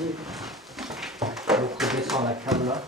Donc, on descend la cave là.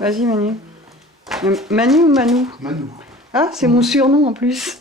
Vas-y Manu. Manu ou Manu? Manu. Ah, c'est mon surnom en plus.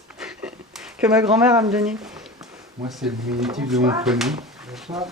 Que ma grand-mère a me donné. Moi, c'est le diminutif de mon prénom. Bonsoir.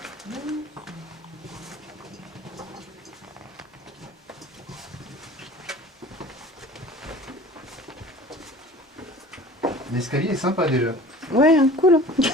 L'escalier est sympa déjà. Ouais, hein, cool. Hein.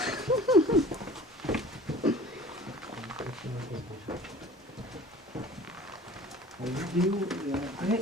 En vidéo, après,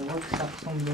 on voit que ça ressemble.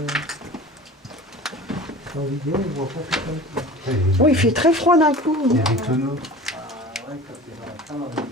En vidéo, on voit pas comme ça. Oh, il fait très froid d'un coup. Il y a des tonneaux. Ah ouais, quand t'es dans la cave,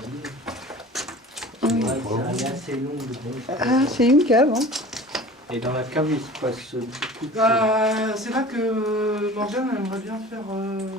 on est ouais, c'est assez long de bon. Ah, c'est une cave. Hein. Et dans la cave, il se passe beaucoup de choses. C'est là que Morgane aimerait bien faire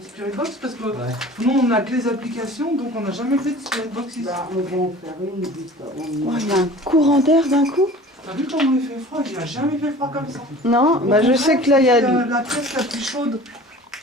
Spirit Box parce que Ouais. nous on a que les applications donc on n'a jamais fait de Spirit Box ici. Bah, on va en faire une juste avant. Oh, il y a un courant d'air d'un coup. T'as vu comment il fait froid? Il n'a jamais fait froid comme ça. Non, bah je sais que là il y a la pièce la plus chaude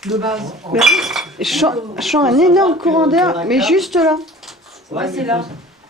de base. Mais je sens un énorme courant d'air, mais juste là. Ouais, c'est là.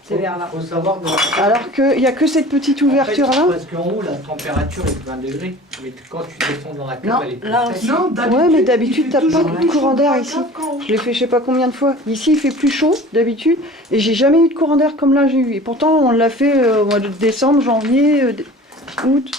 C'est vers là. Faut savoir de Alors qu'il n'y a que cette petite ouverture là. Parce qu'en haut, la température est de 20 degrés. Mais quand tu descends dans la cave, Non, elle est plus là fraîche. aussi. Non, Ouais, mais d'habitude, il t'as fait pas toujours de plus courant chaud d'air dans la ici. cave qu'en haut. Je l'ai fait je sais pas combien de fois. Ici il fait plus chaud d'habitude et j'ai jamais eu de courant d'air comme là j'ai eu. Et pourtant on l'a fait au mois de décembre, janvier, août.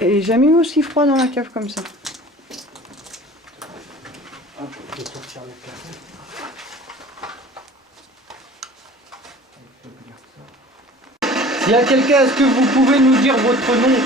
Et jamais eu aussi froid dans la cave comme ça. Hop, je vais sortir le café. S'il y a quelqu'un, est-ce que vous pouvez nous dire votre nom?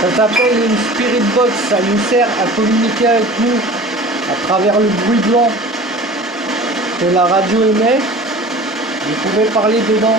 Ça s'appelle une Spirit Box, ça nous sert à communiquer avec nous à travers le bruit blanc que la radio émet. Vous pouvez parler dedans.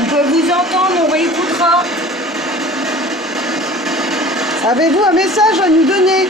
On peut vous entendre, on réécoutera. Avez-vous un message à nous donner?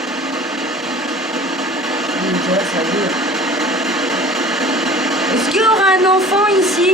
Est-ce qu'il y aura un enfant ici?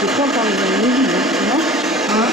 C'est quand on les musique, non? Hein?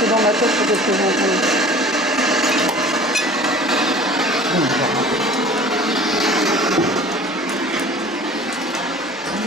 C'est dans ma tête peut-être que j'ai entendu.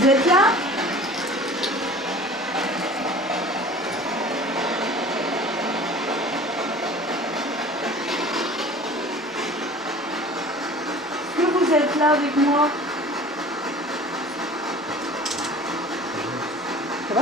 Vous êtes là? Est-ce que vous êtes là avec moi? Ça va?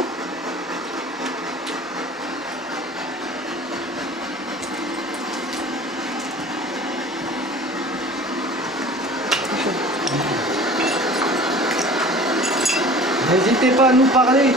N'hésitez n'hésitez pas à nous parler.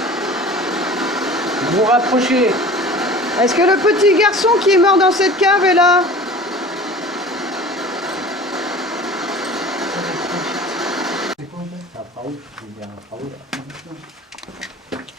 Vous vous rapprochez. Est-ce que le petit garçon qui est mort dans cette cave est là?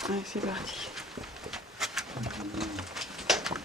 Ouais, c'est parti.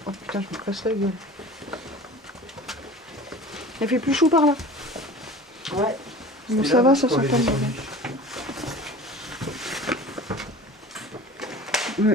Oh putain, je me casse la gueule. Il fait plus chaud par là. Ouais. Bon, ça va, ça s'entend bien.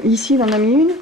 Ici, il en a mis une?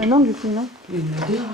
Ah non, du coup, non. Il y a une odeur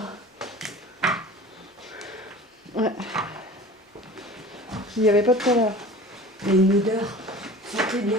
là. Ouais. Il n'y avait pas de tout à l'heure. Il y a une odeur. Sentez bien.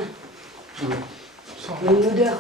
Il y a une odeur.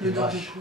De vache.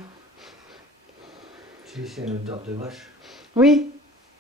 Tu sais, c'est une odeur de vache. Oui,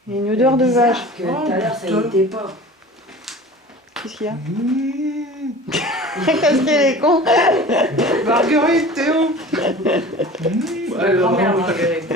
il y a une odeur de Bizarre vache. que tout à l'heure, ça y était pas. Qu'est-ce qu'il y a? Qu'est-ce qu'il est con? Marguerite, t'es où? Ma grand-mère Marguerite.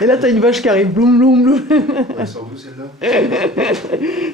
Et là, t'as une vache qui arrive. Bloum, bloum, bloum. Elle sort d'où celle-là?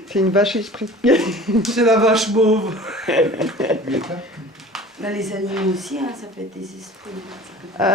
C'est une vache esprit. C'est la vache mauve. Bah, les animaux aussi, hein, ça peut être des esprits. Il n'y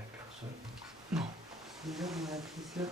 a personne. Là, on l'a prise là.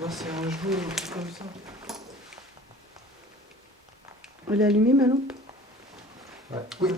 Moi, c'est un jour, un truc comme ça. Elle est allumée, ma lampe? Oui.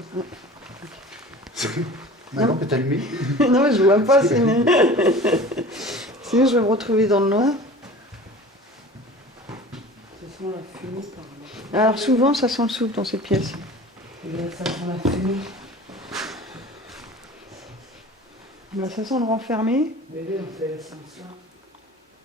Ma lampe est allumée. Non, mais je vois pas, sinon. Sinon, je vais me retrouver dans le noir. Ce sont la fumée par là. Alors, souvent, ça sent le souffle dans cette pièce. Et là, ça sent la fumée. Là, ça sent le renfermé. Bébé, on fait l'ascenseur.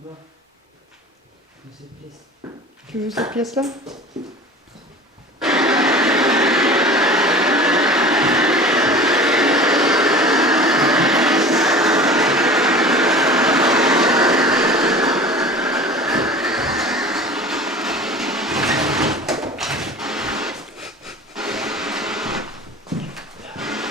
Va. Dans cette pièce. Tu veux cette pièce-là?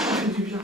Ça fait du bien.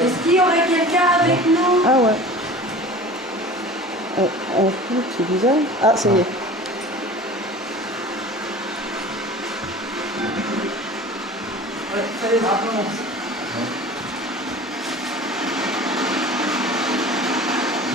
Est-ce qu'il y aurait quelqu'un avec nous? Ah ouais. En fout, c'est bizarre. Ah, ça y est. Ouais, ça les commence.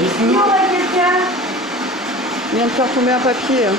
Est-ce qu'il y aurait quelqu'un? Il vient de faire tomber un papier. Hein.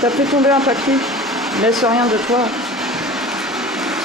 T'as fait tomber un papier. Laisse rien de toi.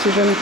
C'est jamais.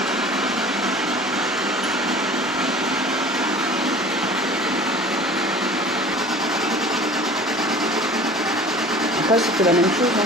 Après, c'était la même chose. Hein.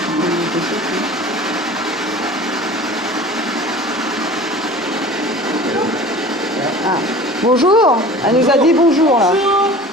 Ah. Bonjour. Elle nous a dit bonjour là.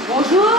Bonjour.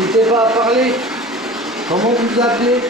N'hésitez pas à parler. Comment vous vous appelez?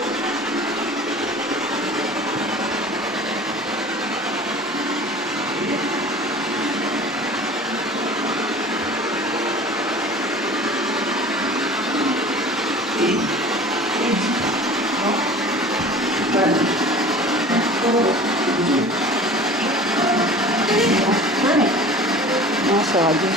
Non, c'est radio.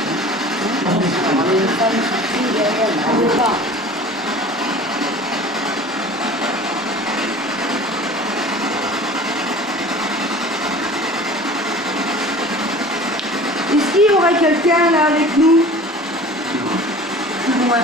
Ça. Il y a une femme qui tue derrière, on ne veut pas. Est-ce qu'il y aurait quelqu'un là avec nous? Plus loin.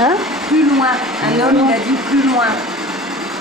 Hein? Plus loin. Un homme, il a dit plus loin.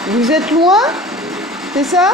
Vous êtes loin? C'est ça?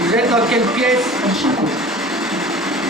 Vous êtes dans quelle pièce?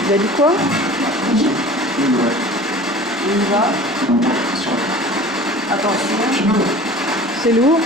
Il a dit quoi? On y va. Attention. C'est lourd.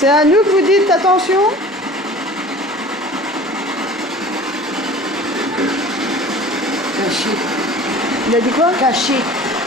C'est à nous que vous dites attention? Caché. Il a dit quoi? Caché.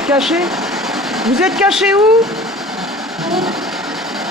Caché? Vous êtes cachés où?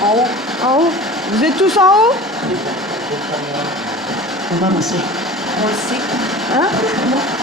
En haut. En haut? Vous êtes tous en haut? On le sait. Hein?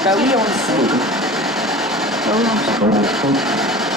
Bah oui, on le sait. Ah oui, on sait.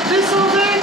Descendez.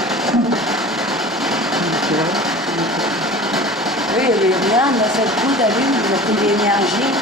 Oui, il y avait rien, d'un seul coup, t'as vu, vous avez pris de l'énergie.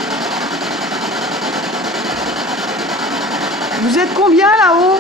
Vous êtes combien là-haut?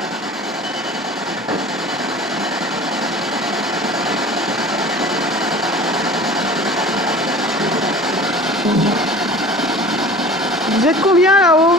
Vous êtes combien là-haut?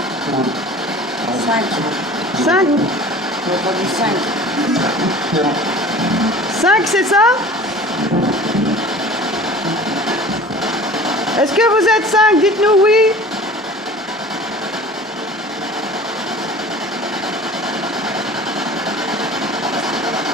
5. 5? J'ai entendu 5. 5, c'est ça? Est-ce que vous êtes 5? Dites-nous oui.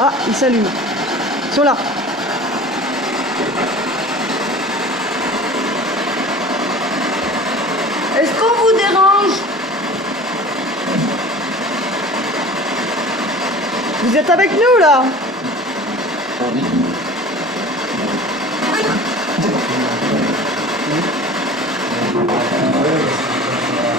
Ah, ils s'allument. Ils sont là. Est-ce qu'on vous dérange? Vous êtes avec nous là?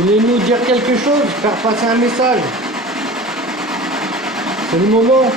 Voulez-nous dire quelque chose, faire passer un message? C'est le moment.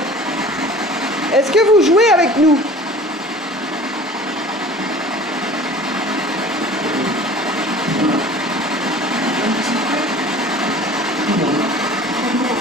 Est-ce que vous jouez avec nous?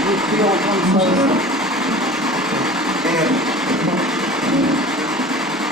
J'ai pu entendre ça aussi.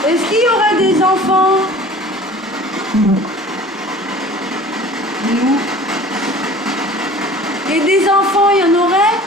Est-ce qu'il y aura des enfants? Nous. Et des enfants, il y en aurait?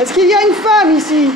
Est-ce qu'il y a une femme ici?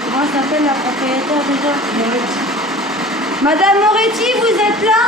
Comment s'appelle la propriétaire déjà? Moretti. Madame Moretti, vous êtes là?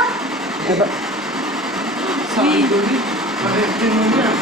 Ça a Oui. rigolé. Avec des moyens.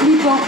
Flippant.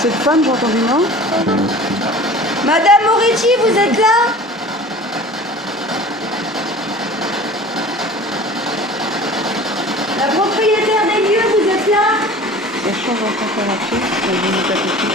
Cette femme, j'ai entendu non? Madame Moretti, vous êtes là? La propriétaire des lieux, vous êtes là? La chambre en température, la limite à côté.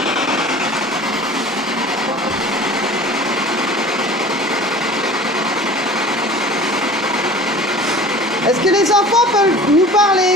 Est-ce que les enfants peuvent nous parler?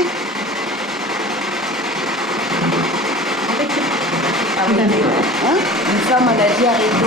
Hein? Une femme, elle a dit arrêtez.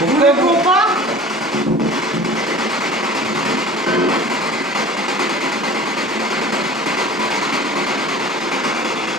Vous ne répondez pas?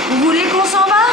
Vous voulez qu'on s'en va?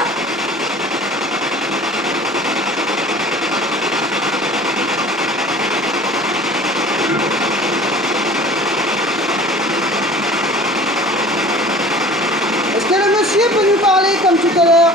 Est-ce que le monsieur peut nous parler comme tout à l'heure?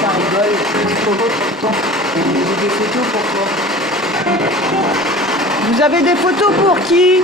Ça rigole. J'ai des photos pour toi. Vous avez des photos pour qui?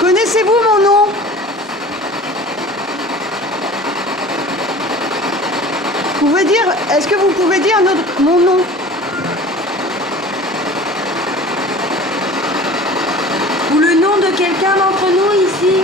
Connaissez-vous mon nom? Est-ce que vous pouvez dire mon nom? Ou le nom de quelqu'un d'entre nous ici?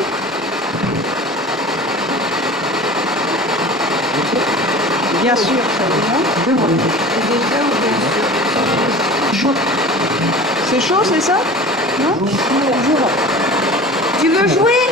Bien sûr, ça va. C'est chaud, c'est ça? Non? Tu veux jouer?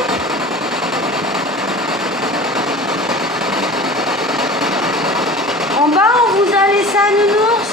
En bas, on vous a laissé un nounours.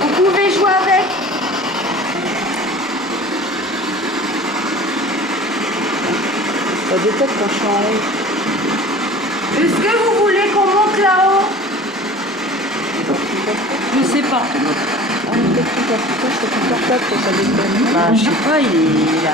Vous pouvez jouer avec. Ça détecte quand je suis en haut. Est-ce que vous voulez qu'on monte là-haut? Je sais pas. Ah, mais peut-être que c'est plus portable que ça détecte. Bah, je sais pas, il a...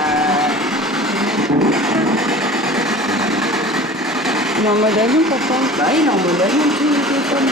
est en mode avion, papa. Bah, il est en mode avion, tout le téléphone.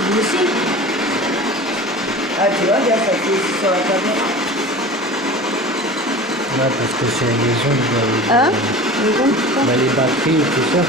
Vous aussi. Ah, tu vois, regarde, ça fait aussi sur la caméra. Ouais, parce que c'est les ondes, Hein? Les ondes, tout ça. les batteries et tout ça.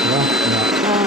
Tu vois, là. Ah.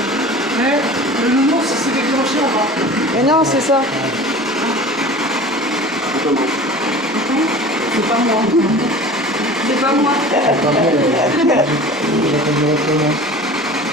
Mais le nounours, ça s'est déclenché en bas. Mais non, c'est ça. C'est pas moi. C'est pas moi.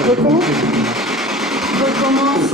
Recommence. Recommence.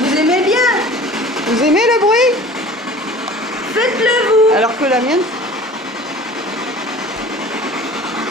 Vous aimez bien? Vous aimez le bruit? Faites-le vous. Alors que la mienne,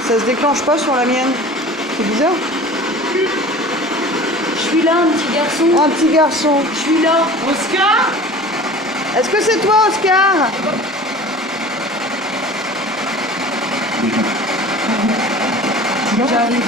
ça se déclenche pas sur la mienne. C'est bizarre. Je suis là, un petit garçon. Un petit garçon. Je suis là. Oscar? Est-ce que c'est toi, Oscar? J'arrive.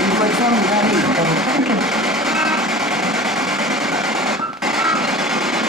Une voiture, mais j'arrive.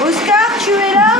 Oscar, tu es là?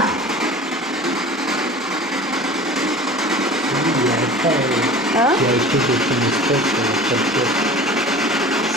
Hein? Il y a écrit des finistères sur quelle pièce.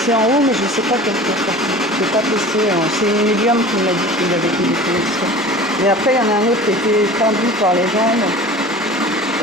C'est en haut, mais je sais pas quelle pièce. Je n'ai pas testé. C'est une médium qui m'a dit qu'il avait fait des connexions. Mais après, il y en a un autre qui a été pendu par les jambes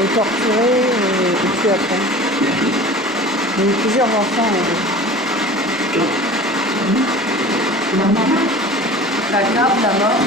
et torturé et tué après. Il y a eu plusieurs enfants. La cave, la mort.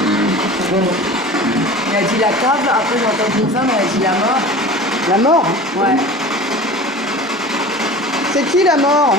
Il a dit la cave, après j'ai entendu une femme, elle a dit la mort. La mort? Hein? Ouais. C'est qui la mort?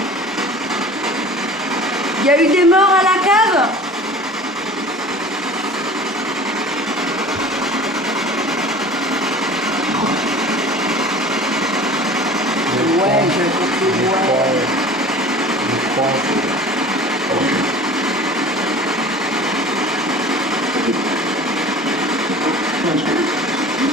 Il y a eu des morts à la cave? Ouais, j'ai compris, ouais. Pas un peu.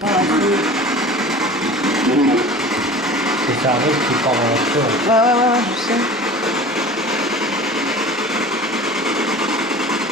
Pas un peu. Et ça arrive qu'il part dans la tour. Ouais, je sais.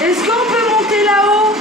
Est-ce qu'on peut monter là-haut?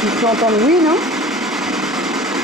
Tu peux entendre oui, non?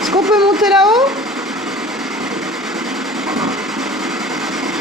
Est-ce qu'on peut monter là-haut?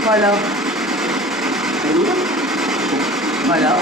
Voilà. Voilà.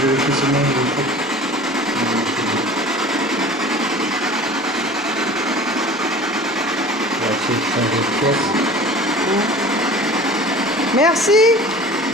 Je vais laisser seulement une fois. Il y a essayé de changer de pièce. Merci.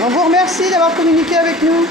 On vous remercie d'avoir communiqué avec nous.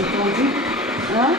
Hein?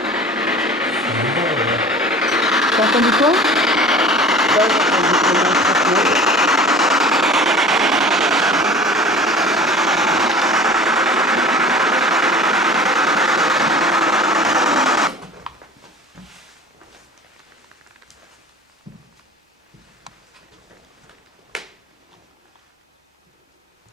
T'as entendu quoi? Ouais, j'ai entendu comment ça se met.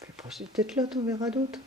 Fais pas cette tête-là, t'en verras d'autres.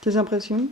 Tes impressions?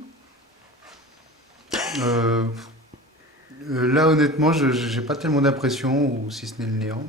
Là, honnêtement, j'ai pas tellement d'impression, ou si ce n'est le néant.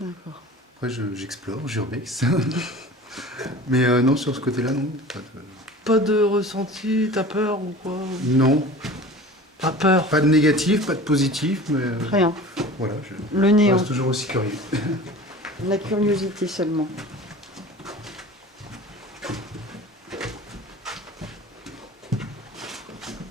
Mais... D'accord. Après, j'explore, j'urbex. Mais non, sur ce côté-là, non. Pas de ressenti, t'as peur ou quoi? Non, Pas peur. pas de négatif, pas de positif, mais Rien. voilà, Le je néant. reste toujours aussi curieux. La curiosité seulement.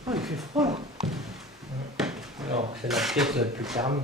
Ah, il fait froid là. Alors, c'est la pièce la plus thermique.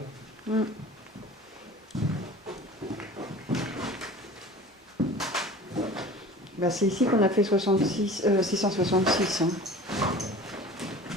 Bah, c'est ici qu'on a fait 666. Hein.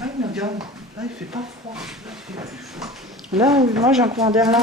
Ah, il regarde. Là, il fait pas froid. Là, il fait plus chaud. Là, moi j'ai un courant d'air là.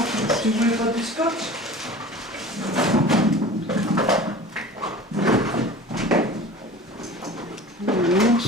Vous voulez pas du scotch?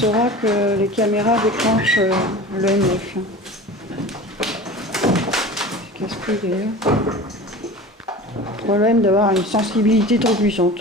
saura que les caméras déclenchent le M9. Casse-couille d'ailleurs. Problème d'avoir une sensibilité trop puissante.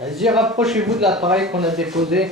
Allez-y, rapprochez-vous de l'appareil qu'on a déposé.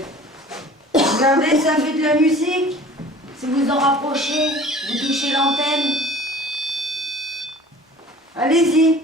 Regardez, ça fait de la musique. Si vous en rapprochez, vous touchez l'antenne. Allez-y.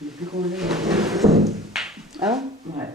Depuis qu'on l'a. Ah Ouais.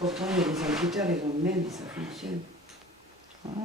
Pourtant, les écouteurs, ils ont le même et ça fonctionne.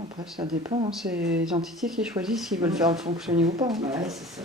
après, ça dépend. Hein. C'est les entités qui choisissent s'ils veulent faire fonctionner ou pas. Hein. Ouais, c'est ça.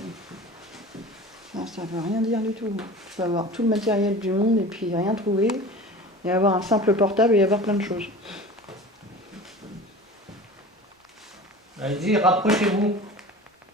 Non, ça veut rien dire du tout. Tu peux avoir tout le matériel du monde et puis rien trouver. Et avoir un simple portable et avoir plein de choses. Allez-y, rapprochez-vous.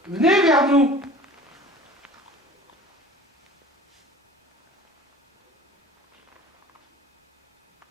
Venez vers nous.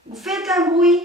Vous faites un bruit.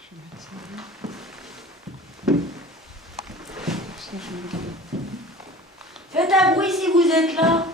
Je vais mettre ça là. Ça, je vais mettre Faites un bruit si vous êtes là.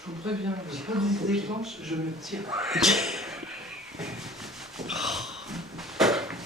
Je vous préviens, j'ai pas de déclenche, je me tire.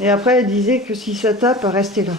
Et après, elle disait que si ça tape, restez là.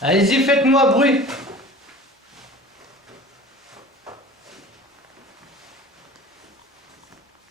Allez-y, faites-moi bruit.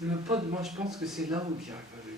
Le pod, moi je pense que c'est là où il arrive à allumer.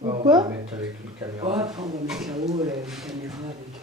Pourquoi On va mettre avec une Oh, caméra. après, on va mettre là-haut la caméra avec.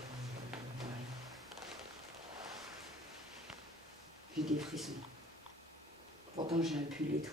J'ai des frissons. Pourtant, j'ai un pull et tout.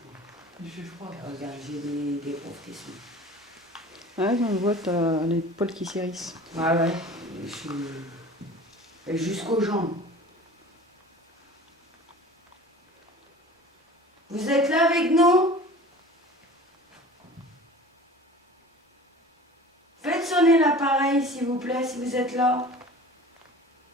Il fait froid là. Regarde, j'ai des gros frissons. Ouais, on voit, t'as les poils qui s'hérissent. Ouais, ouais. Je suis. Et jusqu'aux jambes. Vous êtes là avec nous? Faites sonner l'appareil, s'il vous plaît, si vous êtes là.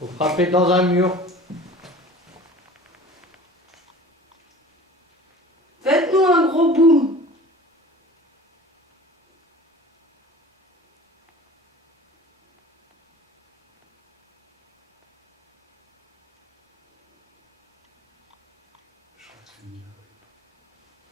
Vous frappez dans un mur. Faites-nous un gros boom.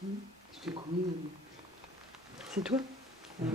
Je t'ai connu. C'est toi? Là,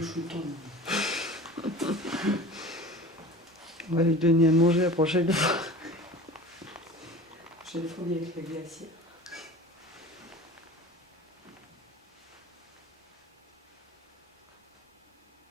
je suis tombée. On va lui donner à manger la prochaine fois. J'ai le folie avec le glacier.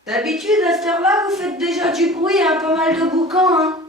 D'habitude, à cette heure-là, vous faites déjà du bruit, hein, pas mal de boucans, hein.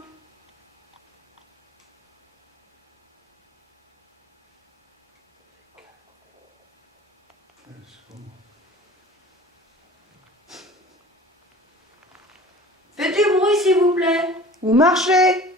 Faites du bruit, s'il vous plaît. Vous marchez?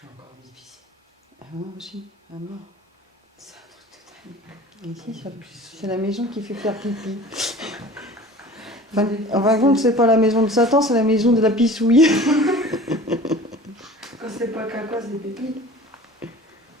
J'ai encore difficile. Ah, moi aussi, à mort. C'est un truc total. Ici, c'est la maison qui fait faire pipi. Enfin, en fin de compte, c'est pas la maison de Satan, c'est la maison de la pissouille. Quand c'est pas caca, c'est pipi.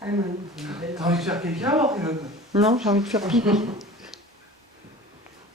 Ah, Manon, c'est une belle. T'as envie de faire quelqu'un alors, Renan? Non, j'ai envie de faire pipi.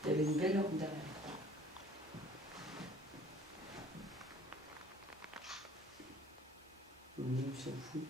Il y avait une belle robe derrière. On s'en fout.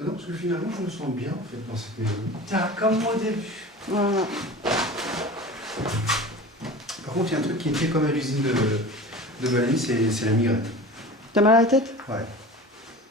Non, parce que finalement, je me sens bien en fait dans cette maison. Tiens, comme moi au début. Voilà. Par contre, il y a un truc qui me fait comme à l'usine de Balani, c'est la migraine. T'as mal à la tête? Ouais.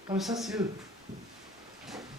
Ah, mais ça, c'est eux.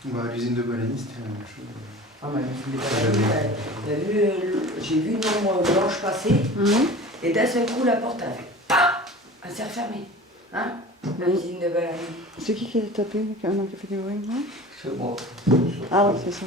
À l'usine de Balani, c'était la même chose. Ah, mais t'as vu, j'ai vu une ombre blanche passer, et d'un seul coup, la porte a fait PAH! Elle s'est refermée. Hein? La usine de Balani. C'est qui a tapé? Un homme qui a fait du bruit? Non? C'est bon. Ah ouais, c'est ça.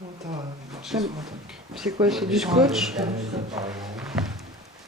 Oh, t'as marché sur un truc. C'est quoi? C'est du scotch? Avec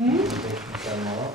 une caméra.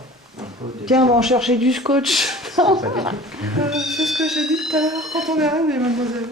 Tiens, on va en chercher du scotch. C'est ce que j'ai dit tout à l'heure quand on est arrivé, mademoiselle.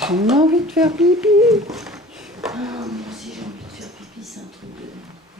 J'ai envie de faire pipi. Ah, moi aussi j'ai envie de faire pipi, c'est un truc de...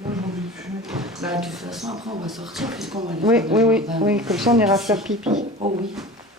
Moi j'ai envie de fumer. Bah de toute façon après on va sortir puisqu'on va aller Oui, faire oui, le oui, jardin. oui, comme ça on ira faire pipi. Oh oui.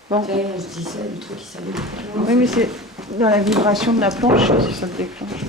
Bon. Tiens, je disais le truc qui s'allume. Oui, mais c'est dans la vibration de la planche, si ça le déclenche.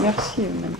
Merci, même.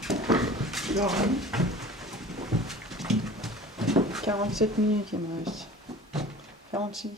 47 minutes, il me reste. 46.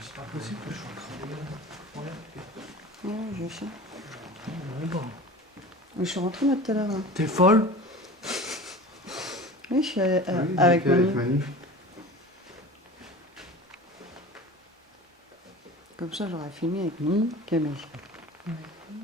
C'est pas possible que je sois en train de... Ouais, je sais. Bon. Mais je suis rentrée là tout à l'heure. Hein. T'es folle? Oui, je suis avec avec Manu. Manu. Comme ça, j'aurais filmé avec mon caméra.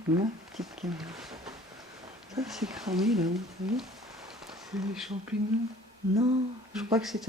Ma petite caméra. Ça, c'est cramé là, vous voyez? C'est des champignons. Non, je crois que c'est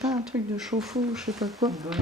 pas un truc de chauffe-eau ou je sais pas quoi. Bah,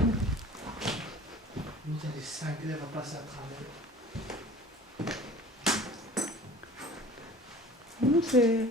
il y a des cinglés à passer à travers. Non, c'est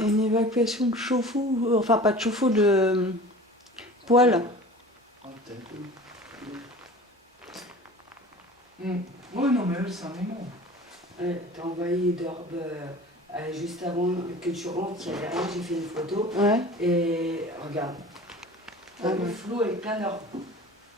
une évacuation de chauffe-eau, enfin pas de chauffe-eau, de poêle. Oui, non, mais elle, c'est un moment. T'as envoyé d'herbe juste avant que tu rentres, il y avait rien, j'ai fait une photo. Ouais. Et regarde. Ah Le ouais. flou avec plein d'herbes.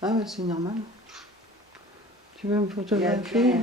Ah ouais, c'est normal. Tu veux me Il y a photographier?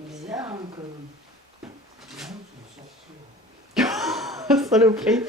bizarre hein, comme... Saloperie.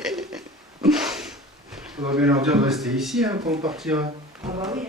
On va bien leur dire de rester ici hein, quand on partira. Ah bah oui.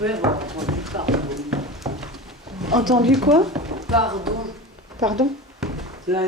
Ouais, on a entendu pardon. Entendu quoi? Pardon. Pardon? Là,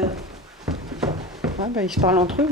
Ah bah ils se parlent entre eux.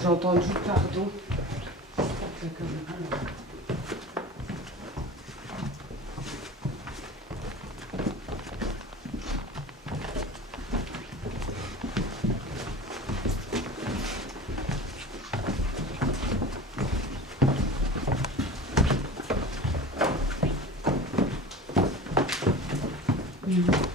j'ai entendu pardon.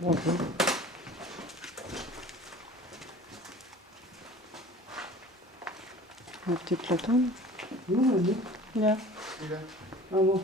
Bonjour. On va peut-être l'attendre. Oui. Là. Ah bon.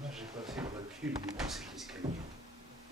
Moi j'ai pas fait le recul de cet escalier.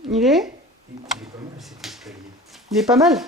Il est? Il est pas mal cet escalier. Il est pas mal?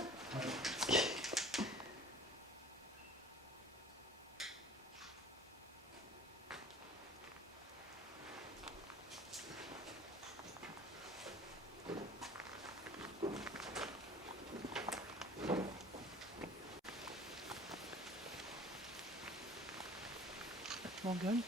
Morgane,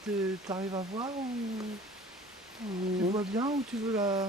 t'arrives à voir ou tu Oui. vois bien ou tu veux la...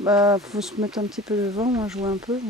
Bah, faut se mettre un petit peu devant, moi, jouer un peu.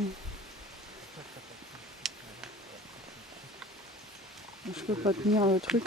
Je peux pas tenir le truc.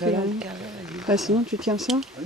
Bah, sinon, tu tiens ça. Ah oui,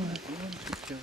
c'est carré.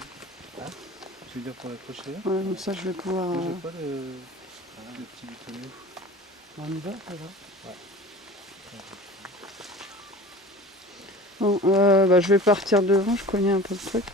Tu veux dire pour l'accrocher là? Ouais, comme ça, je vais pouvoir. Moi, j'ai pas le petit boutonnier. On y va, ça va. Bon, bah, je vais partir devant, je connais un peu le truc.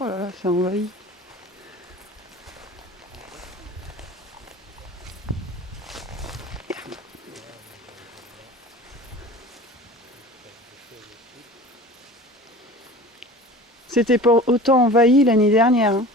Oh là là, c'est envahi. C'était pas autant envahi l'année dernière. Hein.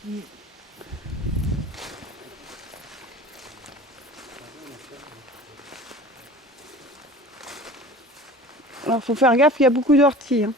Alors, faut faire gaffe, il y a beaucoup d'orties. Hein.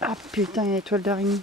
Ah putain, il y a l'étoile d'araignée.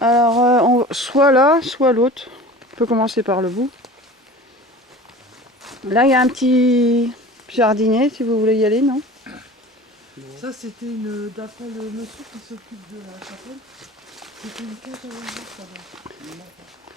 Alors, soit là, soit l'autre. On peut commencer par le bout. Là, il y a un petit jardinier, si vous voulez y aller, non? Ça, c'était une. D'après le monsieur qui s'occupe de la chapelle, c'était une cage à lingettes, ça va.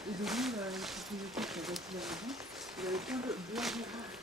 Et de lui, le propriétaire qui a bâti la maison, il avait plein de bois rares.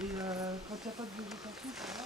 Et quand il n'y a pas de végétation, ça va.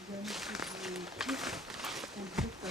Il y a une espèce de truc qu'on disait tout à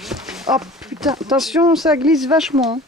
l'heure. Oh putain, attention, ça glisse vachement. Hein.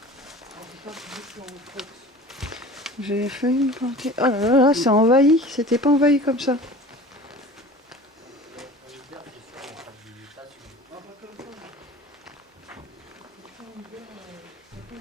J'ai failli me planter. Oh là là, là c'est envahi. C'était pas envahi comme ça.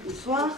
Le soir,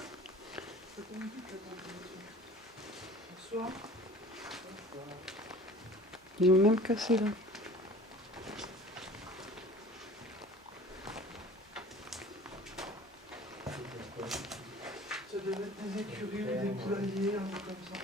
Bonsoir. Ils ont même cassé là. Ça devait être des écuries ou des poulaillers, un peu comme ça.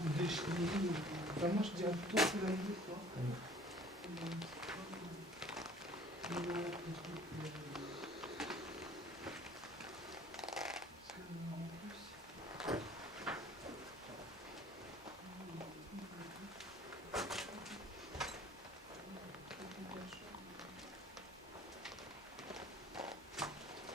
Ou des chenilles. Enfin, moi je dirais plutôt poulailler, quoi.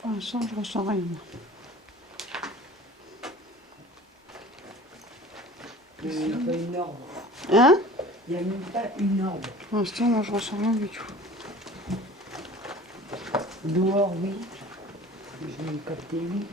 Pour l'instant, je ressens rien. il n'y a même pas une orbe. Hein? Il n'y a même pas une orbe. Pour l'instant, moi, je ressens rien du tout. Dehors, oui. Je l'ai capté, oui.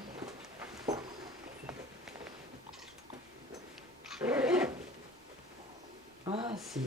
Ah, si.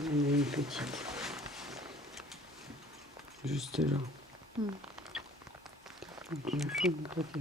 Il y en a une petite. Juste là. Je fais de mon côté.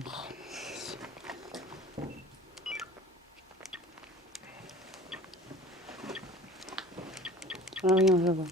Ah oui, on va voir.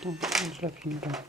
Attends, je la filme pas.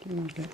Qui mange là?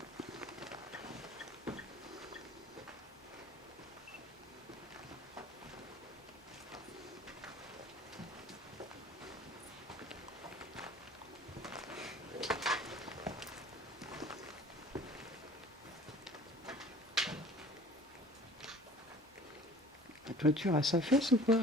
La toiture a sa fesse ou quoi là?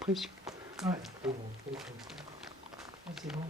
Pression. Ouais. Ah, c'est dangereux.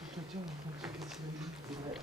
Je te dis, on va pas se casser la gueule.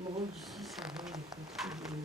Bon, ici, ça va, il n'y a pas trop de...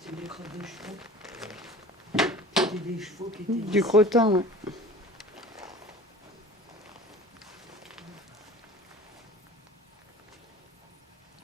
C'est des crottes de chevaux. C'était des chevaux qui étaient Du ici. crottin, ouais.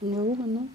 On va où maintenant?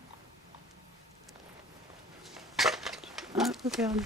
Ah, un peu perdu.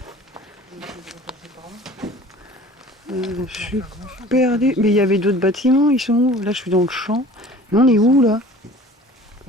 Je suis perdu. Mais il y avait d'autres bâtiments, ils sont où? Là, je suis dans le champ. Mais on est où là?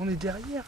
On est derrière.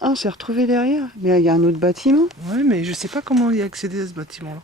Ah, on s'est retrouvé derrière. Mais il y a un autre bâtiment. Ouais, mais je sais pas comment y accéder à ce bâtiment-là.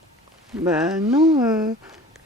Bah non,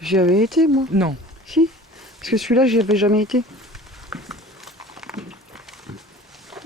j'y avais été moi. Non. Si. Parce que celui-là, j'y avais jamais été.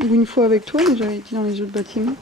Ou une fois avec toi, mais j'avais été dans les autres bâtiments.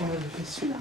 On avait fait celui-là.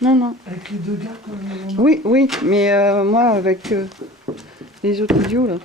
Non, non. Avec les deux gars comme Oui, oui, mais moi avec les autres idiots là.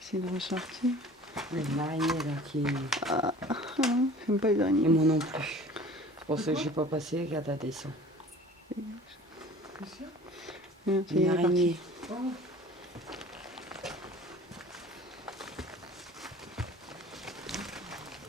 C'est de ressortir. Il y a une araignée là qui est... Ah, j'aime pas les Et araignées. moi non plus. C'est pour ça que je n'ai pas passé, regarde, elle descend. Qu'est-ce qu'il y a? Regarde, c'est Une parti. araignée.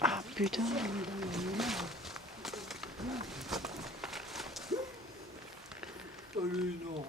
Ah putain. Allez, non.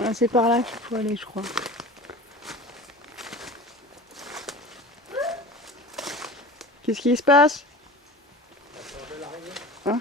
Ah, c'est par là qu'il faut aller, je crois. Qu'est-ce qui se passe? Hein?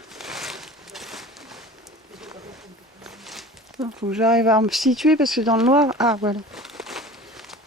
Faut que j'arrive à me situer parce que dans le noir... Ah, voilà.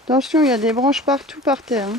Attention, il y a des branches partout par terre. Hein.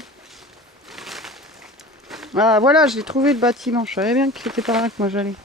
Ah, voilà, j'ai trouvé le bâtiment. Je savais bien que c'était par là que moi j'allais.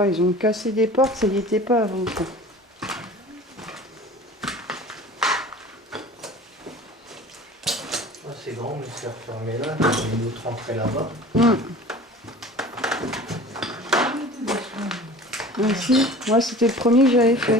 Oh, ils ont cassé des portes, ça n'y était pas avant. Ça. Ah, c'est grand, mais c'est refermé là. Il y a une autre entrée là-bas. Si, moi c'était le premier que j'avais fait.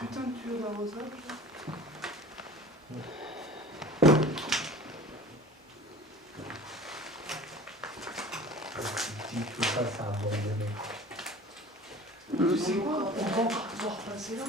Putain de tuyau d'arrosage. Tout ça, c'est abandonné. Tu sais quoi? On va encore pouvoir passer là.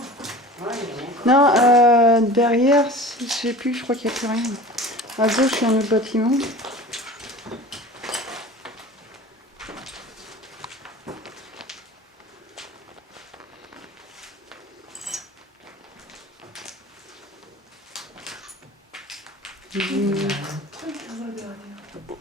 Non, derrière, je sais plus, je crois qu'il n'y a plus rien. À gauche, il y a un autre bâtiment.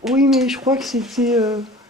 Oui, mais je crois que c'était...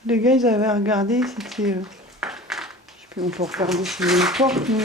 les gars, ils avaient regardé, c'était... je sais plus, on peut regarder sur une porte, mais...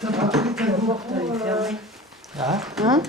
T'as pas pris ta GoPro, Ah, Hein?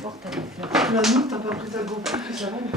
la nuit, t'as pas pris ta GoPro qui s'amène.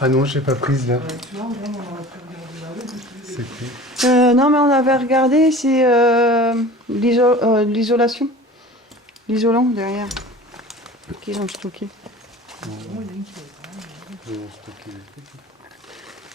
Ah non, j'ai pas prise là. Tu vois, vraiment, on aurait pu regarder là-haut. C'est fait. Non, mais on avait regardé, c'est l'isolation. L'isolant derrière. Qu'ils ont stocké.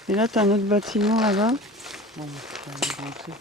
Et là, t'as un autre bâtiment là-bas. Non, on peut pas y rentrer.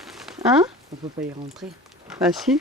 Hein? On peut pas y rentrer. Ah si.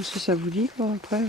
Si ça vous dit, quoi, après.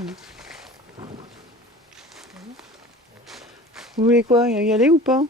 Vous voulez quoi? Y aller ou pas?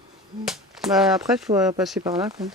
Bah après, il faut passer par là, quoi.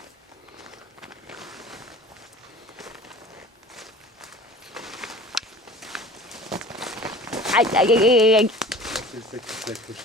Aïe, aïe, aïe, aïe, aïe.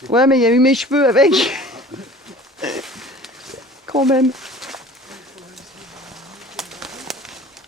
Ouais, mais il y a eu mes cheveux avec. Quand même.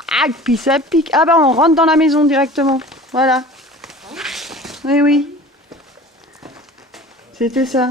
Ah, puis ça pique. Ah bah on rentre dans la maison directement. Voilà. Oui, oui. C'était ça.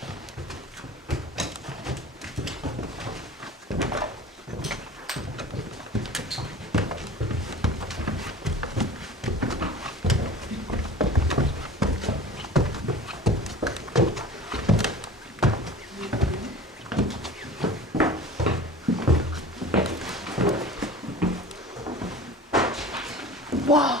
Waouh!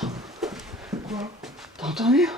Quoi? T'as entendu?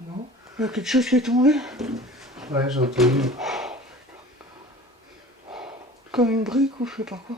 Non? Il y a quelque chose qui est tombé. Ouais, j'ai entendu. Comme une brique ou je sais pas quoi.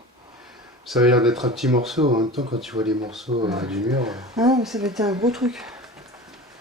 Ça avait l'air d'être un petit morceau. En même temps, quand tu vois les morceaux du mur, Ah non, mais ça va être un gros truc.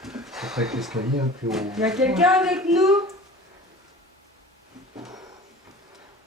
c'est avec l'escalier, hein, plus on... Il y a quelqu'un avec nous?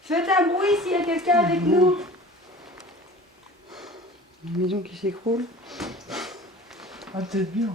Faites un bruit s'il y a quelqu'un avec nous. Une maison qui s'écroule. Ah, peut-être bien.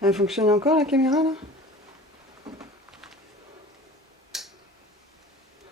Elle fonctionne encore la caméra là?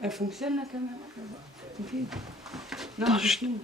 Elle fonctionne la caméra? Ok. Non, Ah, je filme.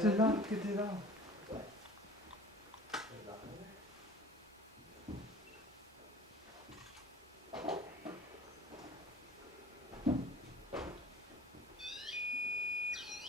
T'es là, t'étais là.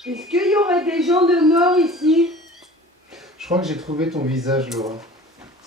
Est-ce qu'il y aurait des gens de mort ici? Je crois que j'ai trouvé ton visage, Laura.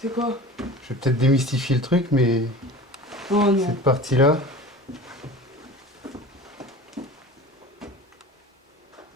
C'est quoi? Je vais peut-être démystifier le truc, mais Oh non. cette partie-là...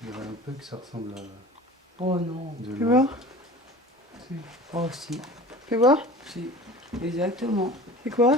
Il y aurait un peu que ça ressemble à... Oh non. de Fais loin. voir. Oh si. Fais voir. Si. Exactement. C'est quoi?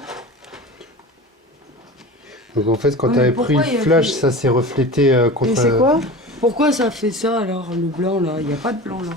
Donc en fait, quand Oui, tu avais mais pris le pourquoi il y a flash, fait- ça s'est reflété contre... Et c'est quoi? Pourquoi ça fait ça alors, le blanc là? Il n'y a pas de blanc là.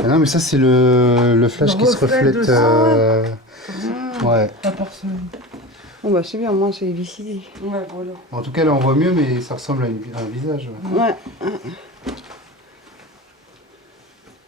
Ah non, mais ça, c'est le flash Le qui se reflet de reflète... ça. Ouais. La porcelaine. Bon bah c'est bien, moi c'est élucidé. Ouais, voilà. En tout cas, là, on voit mieux, mais ça ressemble à un visage. Ouais. Ouais.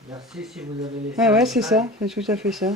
Merci si vous avez laissé. Ouais, c'est ça, c'est tout à fait ça.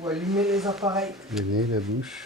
Ou allumer les appareils. Le nez, la bouche...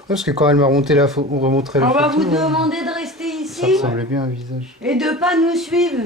Ouais, parce que quand elle m'a remonté la photo, on remontrait la On va photo, vous demander de rester ça ici ressemblait bien à un visage. et de pas nous suivre.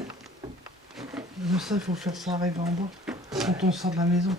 Mais ça, il faut faire ça arriver en bas. Quand on sort de la maison.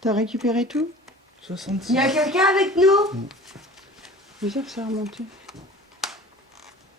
T'as récupéré tout? 66. Il y a quelqu'un avec nous? Bizarre que ça a remonté.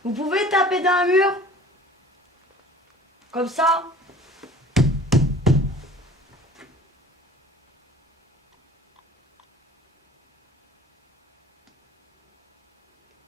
Vous pouvez taper dans un mur? Comme ça?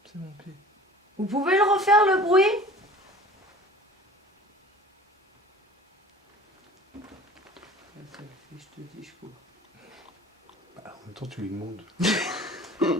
C'est mon pied. Vous pouvez le refaire le bruit? Je te dis, je cours. Bah, en même temps, tu lui demandes.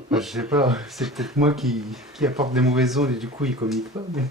Bah, je sais pas, c'est peut-être moi qui apporte des mauvaises ondes et du coup, il communique pas. Mais...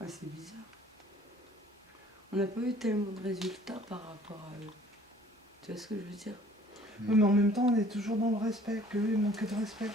Ah, c'est bizarre. On n'a pas eu tellement de résultats par rapport à eux. Tu vois ce que je veux dire? Oui, mais en même temps, on est toujours dans le respect. Que eux, ils manquaient de respect.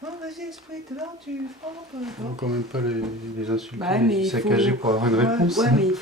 Non, vas-y, esprit, t'es là, tu frappes. On va quand même pas les insulter, Bah, mais les il saccager faut- pour avoir une Ouais, réponse. Ouais, mais des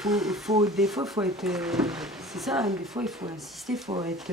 fois, il faut être. C'est ça, hein, des fois, il faut insister, il faut être.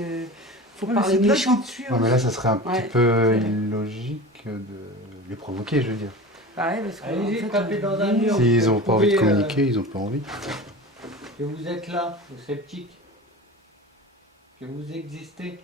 Faut Ouais, mais parler c'est toi méchant. qui te suis Ouais, mais là, ça serait un Ouais. petit peu illogique de les provoquer, je veux dire. Bah ouais, parce que. Allez-y, en fait, tapez dans un mur. S'ils Vous ont pas envie de pouvez, communiquer, ils ont pas envie. Que vous êtes là, les sceptiques. Que vous existez.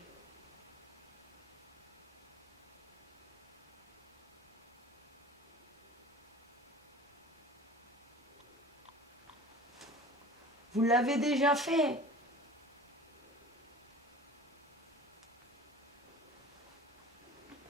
Vous l'avez déjà fait.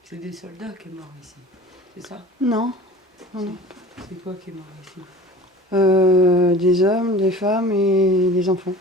C'est des soldats qui sont morts ici. C'est ça? Non. Non, non. C'est quoi qui est mort ici? Des hommes, des femmes et des enfants.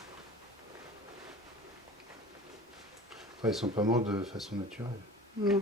Enfin, ils sont pas morts de façon naturelle. Non.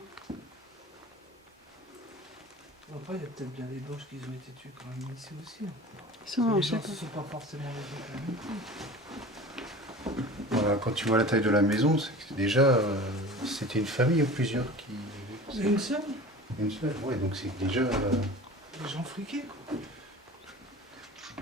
Après, il y a peut-être bien des bouches qui se mettaient dessus quand même ici aussi. Ça, Les on gens, sait ce pas. sont pas forcément les autres. Voilà, quand tu vois la taille de la maison, c'est que déjà, c'était une famille ou plusieurs qui... C'est une seule. Une seule, ouais, donc c'est déjà Les gens friqués,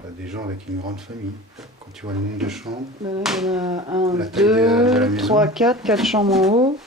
quoi. des gens avec une grande famille. Quand tu vois le nombre de chambres, Bah là, il y en a un, La taille de la 2, maison. 3, 4 chambres en haut.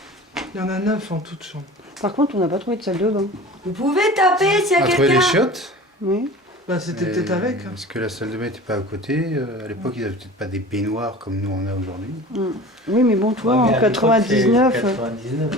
Il y en a 9 en toute chambre. Par contre, on n'a pas trouvé de salle de bain. Vous pouvez taper s'il y on a a trouvé les quelqu'un. chiottes. Oui. Bah, c'était mais peut-être avec. Hein. Parce que la salle de bain n'était pas à côté. À l'époque, ils n'avaient peut-être pas des baignoires comme nous on a aujourd'hui. Mm. Oui, mais bon, toi, Ouais, mais en à l'époque, c'est 99. 99.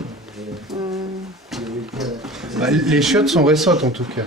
Bah, les chiottes sont récentes en tout cas.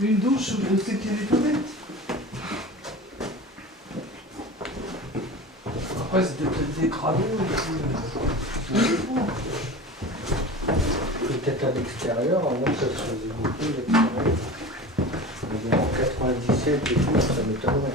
Une douche, je sais qu'il y a des toilettes. Après, c'était peut-être des crados et puis... Peut-être peut-être à l'extérieur, avant ça se faisait beaucoup à l'extérieur. Mais bon, en 97 et tout, ça m'étonnerait.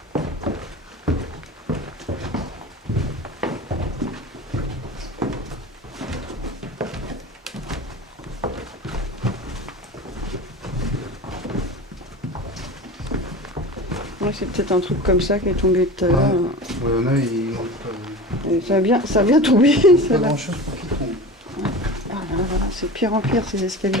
Ouais, c'est peut-être un truc comme ça qui est tombé tout à l'heure. Ouais, il y en a, ils montent pas. Et ça a bien tombé. Pas Ça va. grand chose pour qu'ils tombent. Ah là là, voilà, c'est de pire en pire ces escaliers.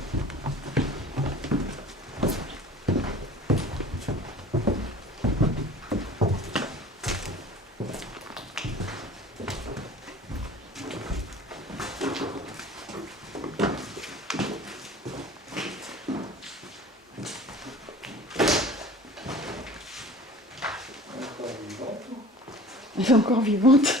Elle est encore vivante.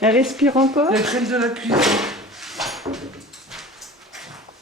Elle respire encore. La crème de la cuisine.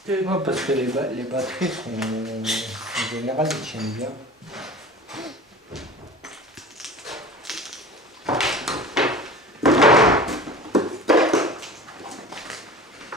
Ouais, parce que les batteries sont en général, ils tiennent bien.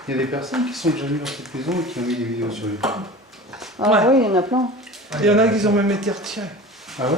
Il y a des personnes qui sont déjà venues dans cette maison et qui ont mis des vidéos sur YouTube. Ah Ouais. oui, il y en a plein. Il y en a qui ont même été retirés. Ah ouais?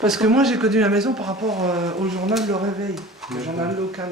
Parce que moi j'ai connu la maison par rapport au journal Le Réveil, le journal local.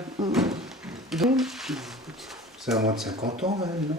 Ça a moins de 50 ans, elle, non?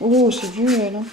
Oh, c'est vieux, elle. Hein.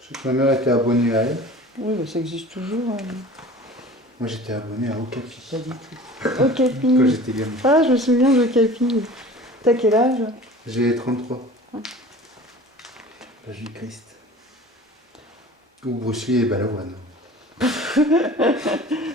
Je sais que ma mère était abonnée à elle. Oui, bah, ça existe toujours. Elle. Moi, j'étais abonné à Okapi. Pas du tout. Quand Okapi. j'étais gamin. Ah, je me souviens d'Okapi. T'as quel âge? J'ai 33. Ah. L'âge du Christ. Ou Bruce Lee et Balavoine.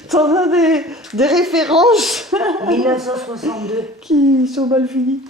T'en as des références 1962. qui sont mal finies.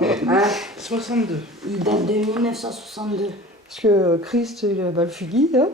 Hein? 62. Il date de 1962. Parce que Christ, il a Balfugui, hein.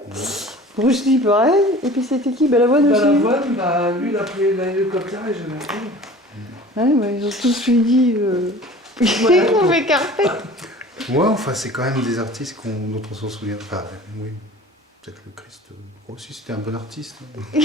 Bruce Lee, pareil. Et puis c'était qui? Balavoine aussi. Balavoine, bah, lui il a pris l'hélicoptère et je l'ai pris. Ouais, bah, ils ont tous suivi. Ouais. Ils ont fait carpet. Ouais, enfin, c'est quand même des artistes dont on s'en souvient. Enfin, oui, peut-être le Christ aussi, c'était un bon artiste. Hein.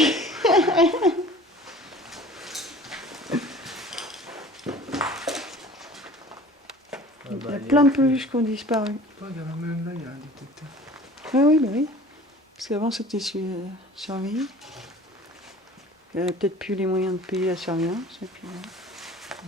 Il y a plein de peluches qui ont disparu. Regarde, même là il y a un détecteur. Ah oui, bah oui. Parce qu'avant c'était surveillé. Il n'y avait peut-être plus les moyens de payer la surveillance. Et puis,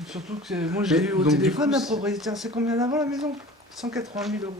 Surtout que moi j'ai Mais eu au donc, du téléphone coup, la c'est- propriétaire, c'est combien d'avant la maison? 180 000 euros.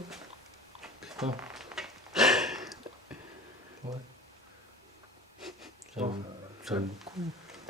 Putain. Ouais. Ça vaut beaucoup.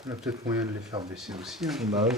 On a peut-être moyen de les faire baisser aussi. Hein. Bah oui.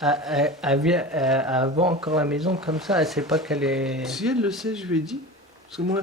Avant encore la maison comme ça, elle sait pas qu'elle est. Si elle le sait, je lui ai dit. Parce que moi,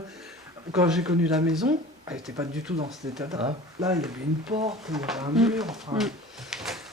quand j'ai connu la maison, elle n'était pas du tout dans cet état-là. Ah. Là, il y avait une porte, il y avait un mur, enfin.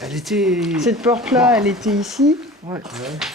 Elle était. cette porte-là, elle était ici. Ouais. Ouais.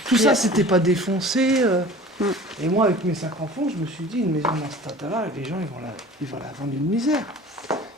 Tout ça, c'était pas défoncé. Mm. Et moi, avec mes 5 enfants, je me suis dit, une maison dans cet état-là, les gens, ils vont la vendre une misère.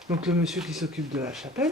Donc le monsieur qui s'occupe de la chapelle.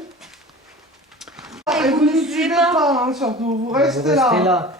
Et vous ne suivez pas, hein, surtout, vous restez là.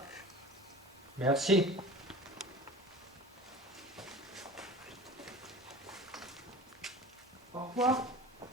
Merci. Au revoir.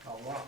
Au revoir.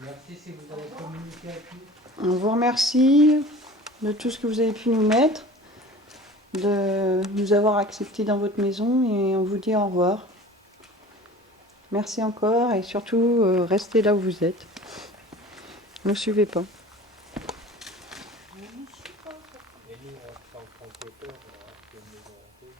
Merci si vous avez communiqué avec nous. On vous remercie de tout ce que vous avez pu nous mettre, de nous avoir acceptés dans votre maison et on vous dit au revoir. Merci encore et surtout restez là où vous êtes. Ne nous suivez pas. Et nous, on prend photo avec une maison hantée.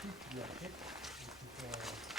Si tu l'achètes, et tu fais un-